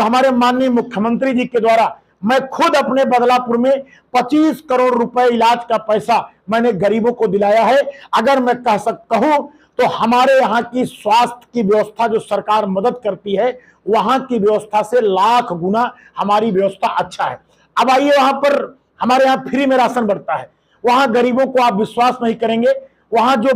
हमारे माननीय मुख्यमंत्री जी के द्वारा मैं खुद अपने बदलापुर में 25 करोड़ रुपए इलाज का पैसा मैंने गरीबों को दिलाया है। अगर मैं कहूं तो हमारे यहाँ की स्वास्थ्य की व्यवस्था जो सरकार मदद करती है, वहां की व्यवस्था से लाख गुना हमारी व्यवस्था अच्छा है। अब आइए, वहां पर हमारे यहाँ फ्री में राशन बढ़ता है। वहां गरीबों को आप विश्वास नहीं करेंगे, वहां जो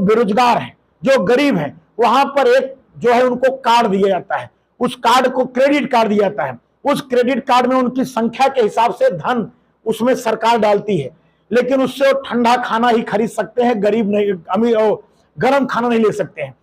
बेरोजगार हैं, जो गरीब हैं, वहां पर एक जो है उनको कार्ड दिया जाता है। उस कार्ड को क्रेडिट कार्ड दिया जाता है। उस क्रेडिट कार्ड में उनकी संख्या के हिसाब से धन उसमें सरकार डालती है, लेकिन उससे वो ठंडा खाना ही खरीद सकते हैं, गरीब नहीं, अमीर गर्म खाना नहीं ले सकते हैं।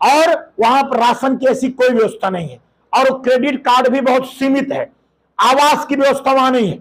और वहां पर राशन की ऐसी कोई व्यवस्था नहीं है, और क्रेडिट कार्ड भी बहुत सीमित है। आवास की व्यवस्था वहां नहीं है।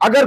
अगर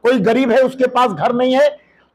कोई गरीब है, उसके पास घर नहीं है,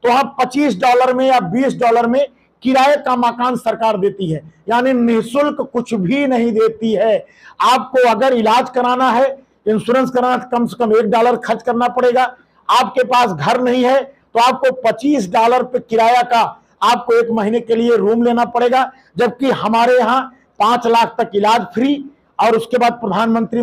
तो वहां $25 में या $20 में किराए का मकान सरकार देती है, यानी निःशुल्क कुछ भी नहीं देती है। आपको अगर इलाज कराना है, इंश्योरेंस कराना, कम से कम $1 खर्च करना पड़ेगा। आपके पास घर नहीं है तो आपको $25 पे किराया का आपको 1 महीने के लिए रूम लेना पड़ेगा। जबकि हमारे यहाँ 5 लाख तक इलाज फ्री, और उसके बाद प्रधानमंत्री,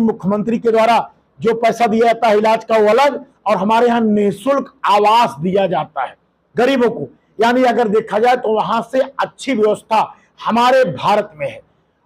मुख्यमंत्री के द्वारा जो पैसा दिया जाता है इलाज का वो अलग, और हमारे यहाँ निःशुल्क आवास दिया जाता है गरीबों को। यानी अगर देखा जाए तो वहां से अच्छी व्यवस्था हमारे भारत में है।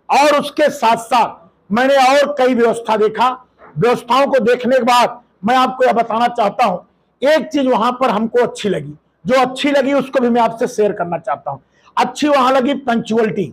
और उसके साथ साथ मैंने और कई व्यवस्था देखा। व्यवस्थाओं को देखने के बाद मैं आपको यह बताना चाहता हूं, एक चीज वहां पर हमको अच्छी लगी, जो अच्छी लगी उसको भी मैं आपसे शेयर करना चाहता हूं। अच्छी वहां लगी पंक्चुअलिटी,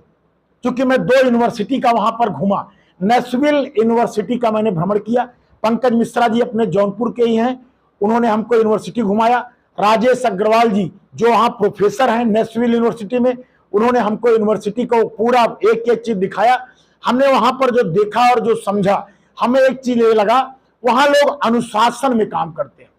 क्योंकि मैं 2 यूनिवर्सिटी का वहां पर घूमा। नेशविल यूनिवर्सिटी का मैंने भ्रमण किया। पंकज मिश्रा जी अपने जौनपुर के ही हैं, उन्होंने हमको यूनिवर्सिटी घुमाया। राजेश अग्रवाल जी जो वहां प्रोफेसर हैं नेशविल यूनिवर्सिटी में, उन्होंने हमको यूनिवर्सिटी को पूरा एक एक चीज दिखाया। हमने वहां पर जो देखा और जो समझा, हमें एक चीज ये लगा, वहां लोग अनुशासन में काम करते हैं,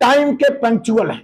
टाइम के पंक्चुअल हैं।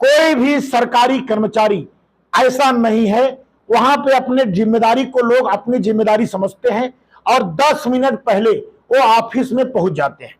कोई भी सरकारी कर्मचारी ऐसा नहीं है, वहां पे अपने जिम्मेदारी को लोग अपनी जिम्मेदारी समझते हैं और 10 मिनट पहले वो ऑफिस में पहुंच जाते हैं,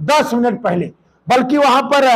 10 मिनट पहले। बल्कि वहां पर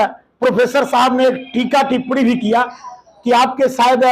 प्रोफेसर साहब ने टीका टिप्पणी भी किया कि आपके शायद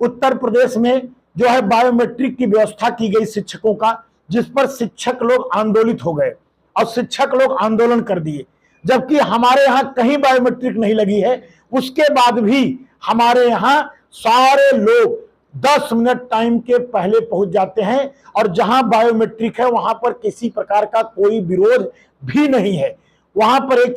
उत्तर प्रदेश में जो है बायोमेट्रिक की व्यवस्था की गई शिक्षकों का, जिस पर शिक्षक लोग आंदोलित हो गए और शिक्षक लोग आंदोलन कर दिए, जबकि हमारे यहाँ कहीं बायोमेट्रिक नहीं लगी है। उसके बाद भी हमारे यहाँ सारे लोग 10 मिनट टाइम के पहले पहुंच जाते हैं और जहां बायोमेट्रिक है वहां पर किसी प्रकार का कोई विरोध भी नहीं है। वहां पर एक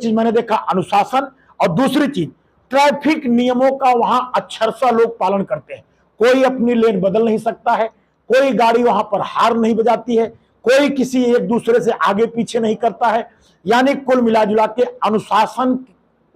चीज मैंने देखा, अनुशासन, और दूसरी चीज ट्रैफिक नियमों का वहां अक्षरशः लोग पालन करते हैं। कोई अपनी लेन बदल नहीं सकता है, कोई गाड़ी वहां पर हार्न नहीं बजाती है, कोई किसी एक दूसरे से आगे पीछे नहीं करता है। यानी कुल मिलाजुला के अनुशासन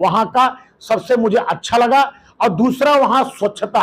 वहां का सबसे मुझे अच्छा लगा। और दूसरा वहां स्वच्छता।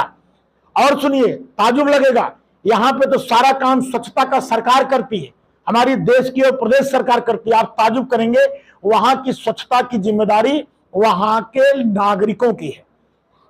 और सुनिए, ताजुब लगेगा, यहाँ पे तो सारा काम स्वच्छता का सरकार करती है, हमारी देश की और प्रदेश सरकार करती है। आप ताजुब करेंगे, वहां की स्वच्छता की जिम्मेदारी वहां के नागरिकों की है।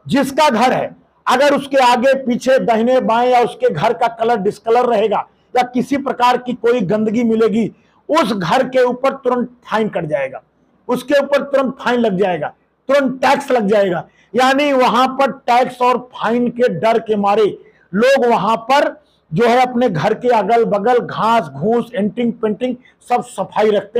जिसका घर है, अगर उसके आगे पीछे दाहिने बाएं या उसके घर का कलर डिस्कलर रहेगा या किसी प्रकार की कोई गंदगी मिलेगी, उस घर के ऊपर तुरंत फाइन कट जाएगा, उसके ऊपर तुरंत फाइन लग जाएगा, तुरंत टैक्स लग जाएगा। यानी वहां पर टैक्स और फाइन के डर के मारे लोग वहां पर जो है अपने घर के अगल बगल घास घूस एंटिंग पेंटिंग सब सफाई रखते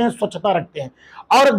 हैं, स्वच्छता रखते हैं। और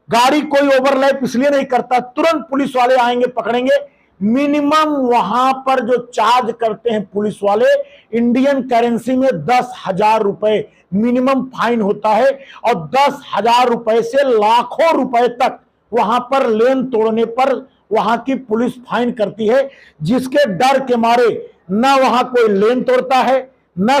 गाड़ी कोई ओवरलैप इसलिए नहीं करता, तुरंत पुलिस वाले आएंगे, पकड़ेंगे। मिनिमम वहां पर जो चार्ज करते हैं पुलिस वाले, इंडियन करेंसी में 10,000 रुपए मिनिमम फाइन होता है। और 10,000 रुपए से लाखों रुपए तक वहां पर लेन तोड़ने पर वहां की पुलिस फाइन करती है, जिसके डर के मारे न वहां कोई लेन तोड़ता है, न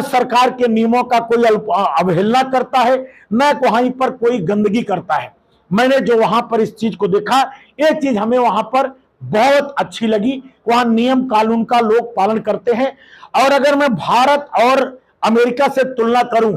सरकार के नियमों का कोई अवहेलना करता है, न वहीं पर कोई गंदगी करता है। मैंने जो वहां पर इस चीज को देखा, एक चीज हमें वहां पर बहुत अच्छी लगी, वहां नियम कानून का लोग पालन करते हैं। और अगर मैं भारत और अमेरिका से तुलना करूं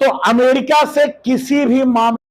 तो अमेरिका से किसी भी मामले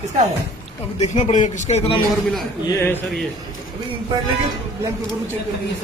किसका है? अभी देखना पड़ेगा किसका इतना मोहर मिला है। ये है सर, ये अभी इम्पैक्ट लेके ब्लैंक पेपर में चेक करेंगे।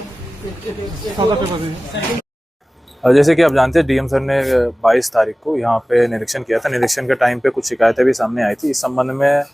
जैसे कि आप जानते हैं, डीएम सर ने 22 तारीख को यहाँ पे निरीक्षण किया था। निरीक्षण के टाइम पे कुछ शिकायतें भी सामने आई थी। इस संबंध में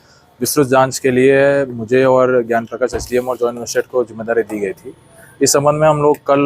विस्तृत जांच के लिए मुझे और ज्ञान प्रकाश एसडीएम और जॉइंट मजिस्ट्रेट को जिम्मेदारी दी गई थी। इस संबंध में हम लोग कल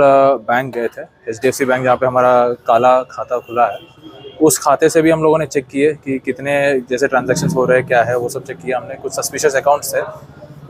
बैंक गए थे, HDFC बैंक, जहाँ पे हमारा काला खाता खुला है। उस खाते से भी हम लोगों ने चेक किए कि कितने जैसे ट्रांजैक्शंस हो रहे हैं, क्या है, वो सब चेक किया हमने। कुछ सस्पिशियस अकाउंट्स थे,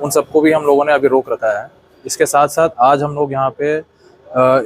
उन सबको भी हम लोगों ने अभी रोक रखा है। इसके साथ साथ आज हम लोग यहाँ पे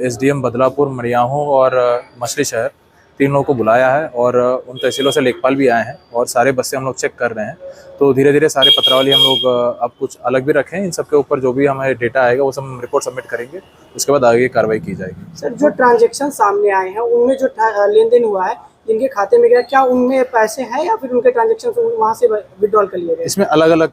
SDM बदलापुर, मड़ियाहू और मछली शहर 3 लोगों को बुलाया है और उन तहसीलों से लेखपाल भी आए हैं और सारे बस्ते हम लोग चेक कर रहे हैं। तो धीरे धीरे सारे पत्रावली हम लोग अब कुछ अलग भी रखें। इन सब के ऊपर जो भी हमें डेटा आएगा वो सब हम रिपोर्ट सबमिट करेंगे, उसके बाद आगे कार्रवाई की जाएगी। सर, जो ट्रांजैक्शन सामने आए हैं उनमें जो लेन देन हुआ है, जिनके खाते में गया, क्या उनमें पैसे हैं या फिर उनके ट्रांजैक्शन वहाँ से विड्रॉल कर लिए गए? इसमें अलग अलग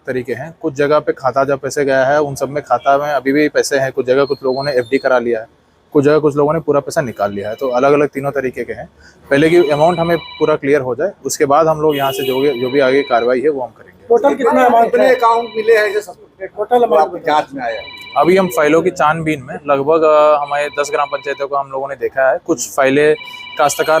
तरीके हैं। कुछ जगह पे खाता जब पैसे गया है उन सब में खाता में अभी भी पैसे हैं। कुछ जगह कुछ लोगों ने FD करा लिया है, कुछ जगह कुछ लोगों ने पूरा पैसा निकाल लिया है। तो अलग अलग तीनों तरीके के हैं। पहले की अमाउंट हमें पूरा क्लियर हो जाए, उसके बाद हम लोग यहाँ से जो भी आगे कार्रवाई है वो हम करेंगे। टोटल कितना अमाउंट कितने अकाउंट मिले हैं जो सस्पेक्टेड टोटल अमाउंट जांच में आया? अभी हम फाइलों की छानबीन में लगभग हमारे 10 ग्राम पंचायतों को हम लोगों ने देखा है। कुछ फाइलें काश्तकार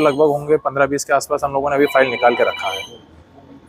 लगभग होंगे 15-20 के आसपास हम लोगों ने अभी फाइल निकाल के रखा है।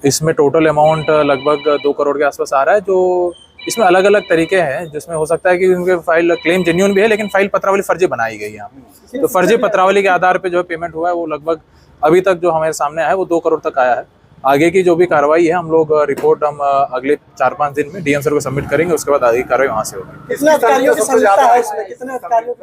इसमें टोटल अमाउंट लगभग 2 करोड़ के आसपास आ रहा है। जो इसमें अलग अलग तरीके हैं, जिसमें हो सकता है कि उनके फाइल क्लेम जेन्युइन भी है, लेकिन फाइल पत्रावली फर्जी बनाई गई है यहाँ पे। तो फर्जी पत्रावली के आधार पे जो पेमेंट हुआ है वो लगभग अभी तक जो हमारे सामने आया है वो 2 करोड़ तक आया है। आगे की जो भी कार्रवाई है हम लोग रिपोर्ट हम अगले 4-5 दिन में डीएम सर को सबमिट करेंगे, उसके बाद आगे की कार्रवाई वहाँ से होगी। कितने अधिकारियों की संलिप्तता है इसमें? कितने अधिकारियों की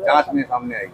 जांच में सामने आएगी?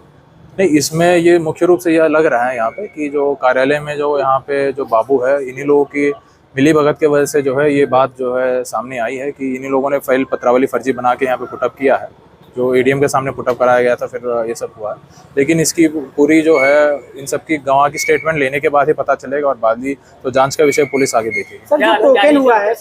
नहीं, इसमें ये मुख्य रूप से यह लग रहा है यहाँ पे कि जो कार्यालय में जो यहाँ पे जो बाबू है, इन्हीं लोगों की मिली भगत की वजह से जो है ये बात जो है सामने आई है कि इन्हीं लोगों ने फाइल पत्रावली फर्जी बना के यहाँ पे पुटअप किया है। जो एडीएम के सामने पुटअप कराया गया था, फिर ये सब हुआ है। लेकिन इसकी पूरी जो है इन सब की गवाह की स्टेटमेंट लेने के बाद ही पता चलेगा, और बाद ही तो जांच का विषय पुलिस आगे देखेगी। सर, जो टोकन हुआ है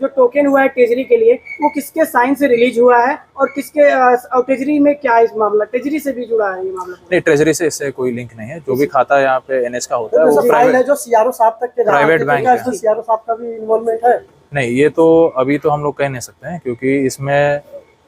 जो टोकन हुआ है टेजरी के लिए, वो किसके साइन से रिलीज हुआ है और किसके और टेजरी में क्या इस मामला टेजरी से भी जुड़ा है ये मामला? नहीं, ट्रेजरी से इससे कोई लिंक नहीं है। जो भी खाता यहाँ पे एनएच का होता है वो फाइल है जो सीआरओ साहब तक के प्राइवेट बैंक है। सीआरओ साहब का भी इन्वॉल्वमेंट है? नहीं, ये तो अभी तो हम लोग कह नहीं सकते हैं, क्योंकि इसमें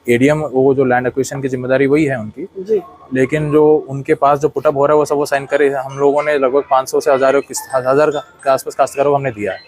एडीएम वो जो लैंड एक्विजिशन की जिम्मेदारी वही है उनकी जी। लेकिन जो उनके पास जो पुटअप हो रहा है वो सब वो साइन करे। हम लोगों ने लगभग 500 से 1000 के आसपास काश्तकारों को हमने दिया है,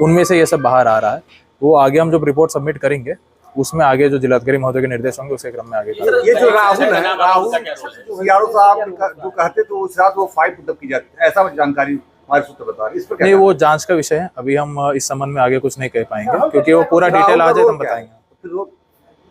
उनमें से ये सब बाहर आ रहा है। वो आगे हम जब रिपोर्ट सबमिट करेंगे उसमें आगे जो जिलाधिकारी महोदय के निर्देश होंगे उसके क्रम में आगे ये जो राहुल है, राहुल सीआरओ साहब जो कहते तो उस रात वो फाइल पुटअप की जाती है, ऐसा जानकारी हमारे सूत्र बता रहे। इस पर नहीं, वो जांच का विषय है। अभी हम इस संबंध में आगे कुछ नहीं कह पाएंगे, क्योंकि वो पूरा डिटेल आ जाए तो हम बताएंगे।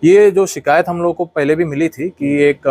ये जो शिकायत हम लोग को पहले भी मिली थी कि एक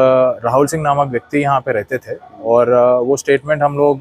राहुल सिंह नामक व्यक्ति यहाँ पे रहते थे, और वो स्टेटमेंट हम लोग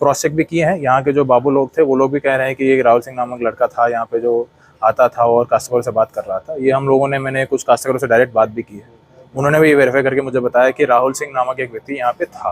क्रॉस चेक भी किए हैं। यहाँ के जो बाबू लोग थे वो लोग भी कह रहे हैं कि ये राहुल सिंह नामक लड़का था यहाँ पे जो आता था और काश्तकारों से बात कर रहा था। ये हम लोगों ने मैंने कुछ काश्तकारों से डायरेक्ट बात भी की है, उन्होंने भी ये वेरीफाई करके मुझे बताया कि राहुल सिंह नामक एक व्यक्ति यहाँ पे था।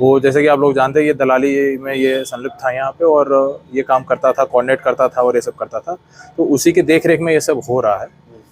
वो जैसे कि आप लोग जानते हैं ये दलाली में ये संलिप्त था यहाँ पे, और ये काम करता था, कोऑर्डिनेट करता था और ये सब करता था। तो उसी की देख रेख में ये सब हो रहा है।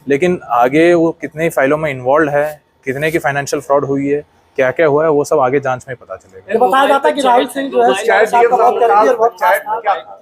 लेकिन आगे वो कितने फाइलों में इन्वॉल्व है, कितने की फाइनेंशियल फ्रॉड हुई है, क्या क्या हुआ है, वो सब आगे जांच में पता चलेगा। बताया जाता है कि राहुल सिंह जो है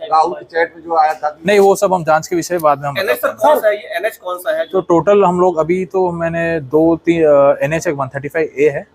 राहुल चैट में जो आया था, नहीं वो सब हम जांच के विषय बाद में हम एनएच कौन सा है? तो टोटल हम लोग अभी तो मैंने 2-3 NH 135A है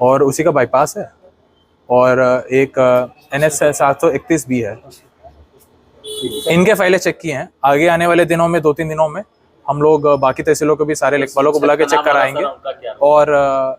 और उसी का बाईपास है, और एक NH 731B है। इनके फाइलें चेक किए हैं। आगे आने वाले दिनों में 2-3 दिनों में हम लोग बाकी तहसीलों को भी सारे लेखपालों को बुला के चेक कराएंगे। और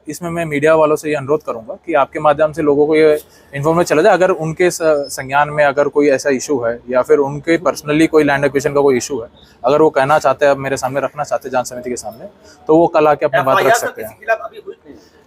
इसमें मैं मीडिया वालों से ये अनुरोध करूंगा कि आपके माध्यम से लोगों को ये इन्फॉर्मेशन चला जाए, अगर उनके संज्ञान में अगर कोई ऐसा इशू है या फिर उनके पर्सनली कोई लैंड एक्विजिशन का कोई इशू है, अगर वो कहना चाहते हैं, अब मेरे सामने रखना चाहते हैं जांच समिति के सामने, तो वो कल आके अपनी बात रख सकते हैं।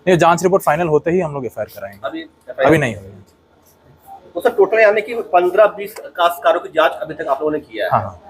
नहीं, जांच रिपोर्ट फाइनल होते ही हम लोग FIR कराएंगे, अभी नहीं हुई। तो सर टोटल यानी कि 15-20 काश्तकारों की जांच अभी तक आप लोगों ने किया है? हाँ।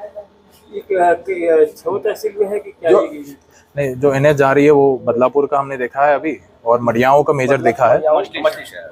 छह तहसील में है कि क्या? नहीं, जो NH जा रही है वो बदलापुर का हमने देखा है अभी, और मडियाओं का मेजर देखा है,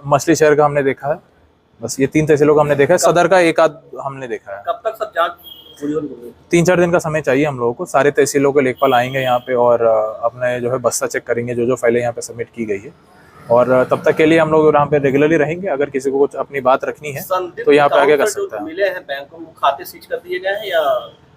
मछली शहर का हमने देखा है। बस ये 3 तहसीलों का हमने देखा है। सदर का एक आध हमने देखा है। कब तक सब जांच पूरी होगी? 3-4 दिन का समय चाहिए हम लोगों को। सारे तहसीलों के लेखपाल आएंगे यहाँ पे और अपने जो है बस्ता चेक करेंगे जो फाइलें यहाँ पे सबमिट की गई है, और तब तक के लिए हम लोग यहाँ पे रेगुलरली रहेंगे। अगर किसी को कुछ अपनी बात रखनी है तो यहाँ पे आगे कर सकता है। मिले हैं बैंकों में, खाते सीज कर दिए गए हैं या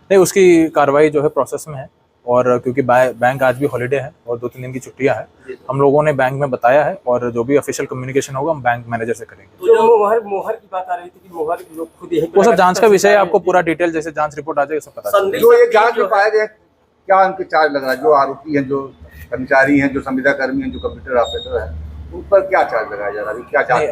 नहीं? उसकी कार्रवाई जो है प्रोसेस में है, और क्योंकि बैंक आज भी हॉलीडे है और 2-3 दिन की छुट्टियां है, हम लोगों ने बैंक में बताया है, और जो भी ऑफिशियल कम्युनिकेशन होगा हम बैंक मैनेजर से करेंगे। तो जो मोहर की बात आ रही थी कि मोहर लोग खुद ही वो सब जांच का विषय है, आपको पूरा डिटेल जैसे जांच रिपोर्ट आ जाएगी सब पता चलेगा। जो ये जांच में पाया गया क्या उनके चार्ज लग रहा है? जो आरोपी हैं, जो कर्मचारी हैं, जो संविदा कर्मी हैं, जो कंप्यूटर ऑपरेटर है, उन पर क्या चार्ज लगाया जा रहा है? क्या चार्ज?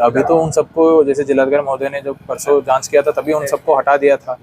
अभी तो उन सबको, जैसे जिलाधिकारी महोदय ने जब परसों जांच किया था तभी उन सबको हटा दिया था,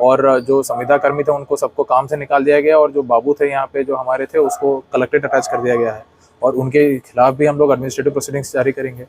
और जो संविदा कर्मी थे उनको सबको काम से निकाल दिया गया, और जो बाबू थे यहाँ पे जो हमारे थे उसको कलेक्ट्रेट अटैच कर दिया गया है, और उनके खिलाफ भी हम लोग एडमिनिस्ट्रेटिव प्रोसीडिंग्स जारी करेंगे।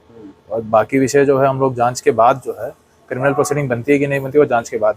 और बाकी विषय जो है हम लोग जांच के बाद जो है क्रिमिनल प्रोसीडिंग बनती है कि नहीं बनती, और जांच के बाद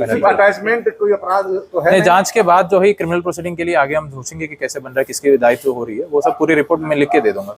अटैचमेंट कोई अपराध तो है नहीं। जांच के बाद जो है क्रिमिनल प्रोसीडिंग के लिए आगे हम सोचेंगे कि कैसे बन रहा है, किसकी दायित्व हो रही है, वो सब पूरी रिपोर्ट में लिख के दे दूंगा।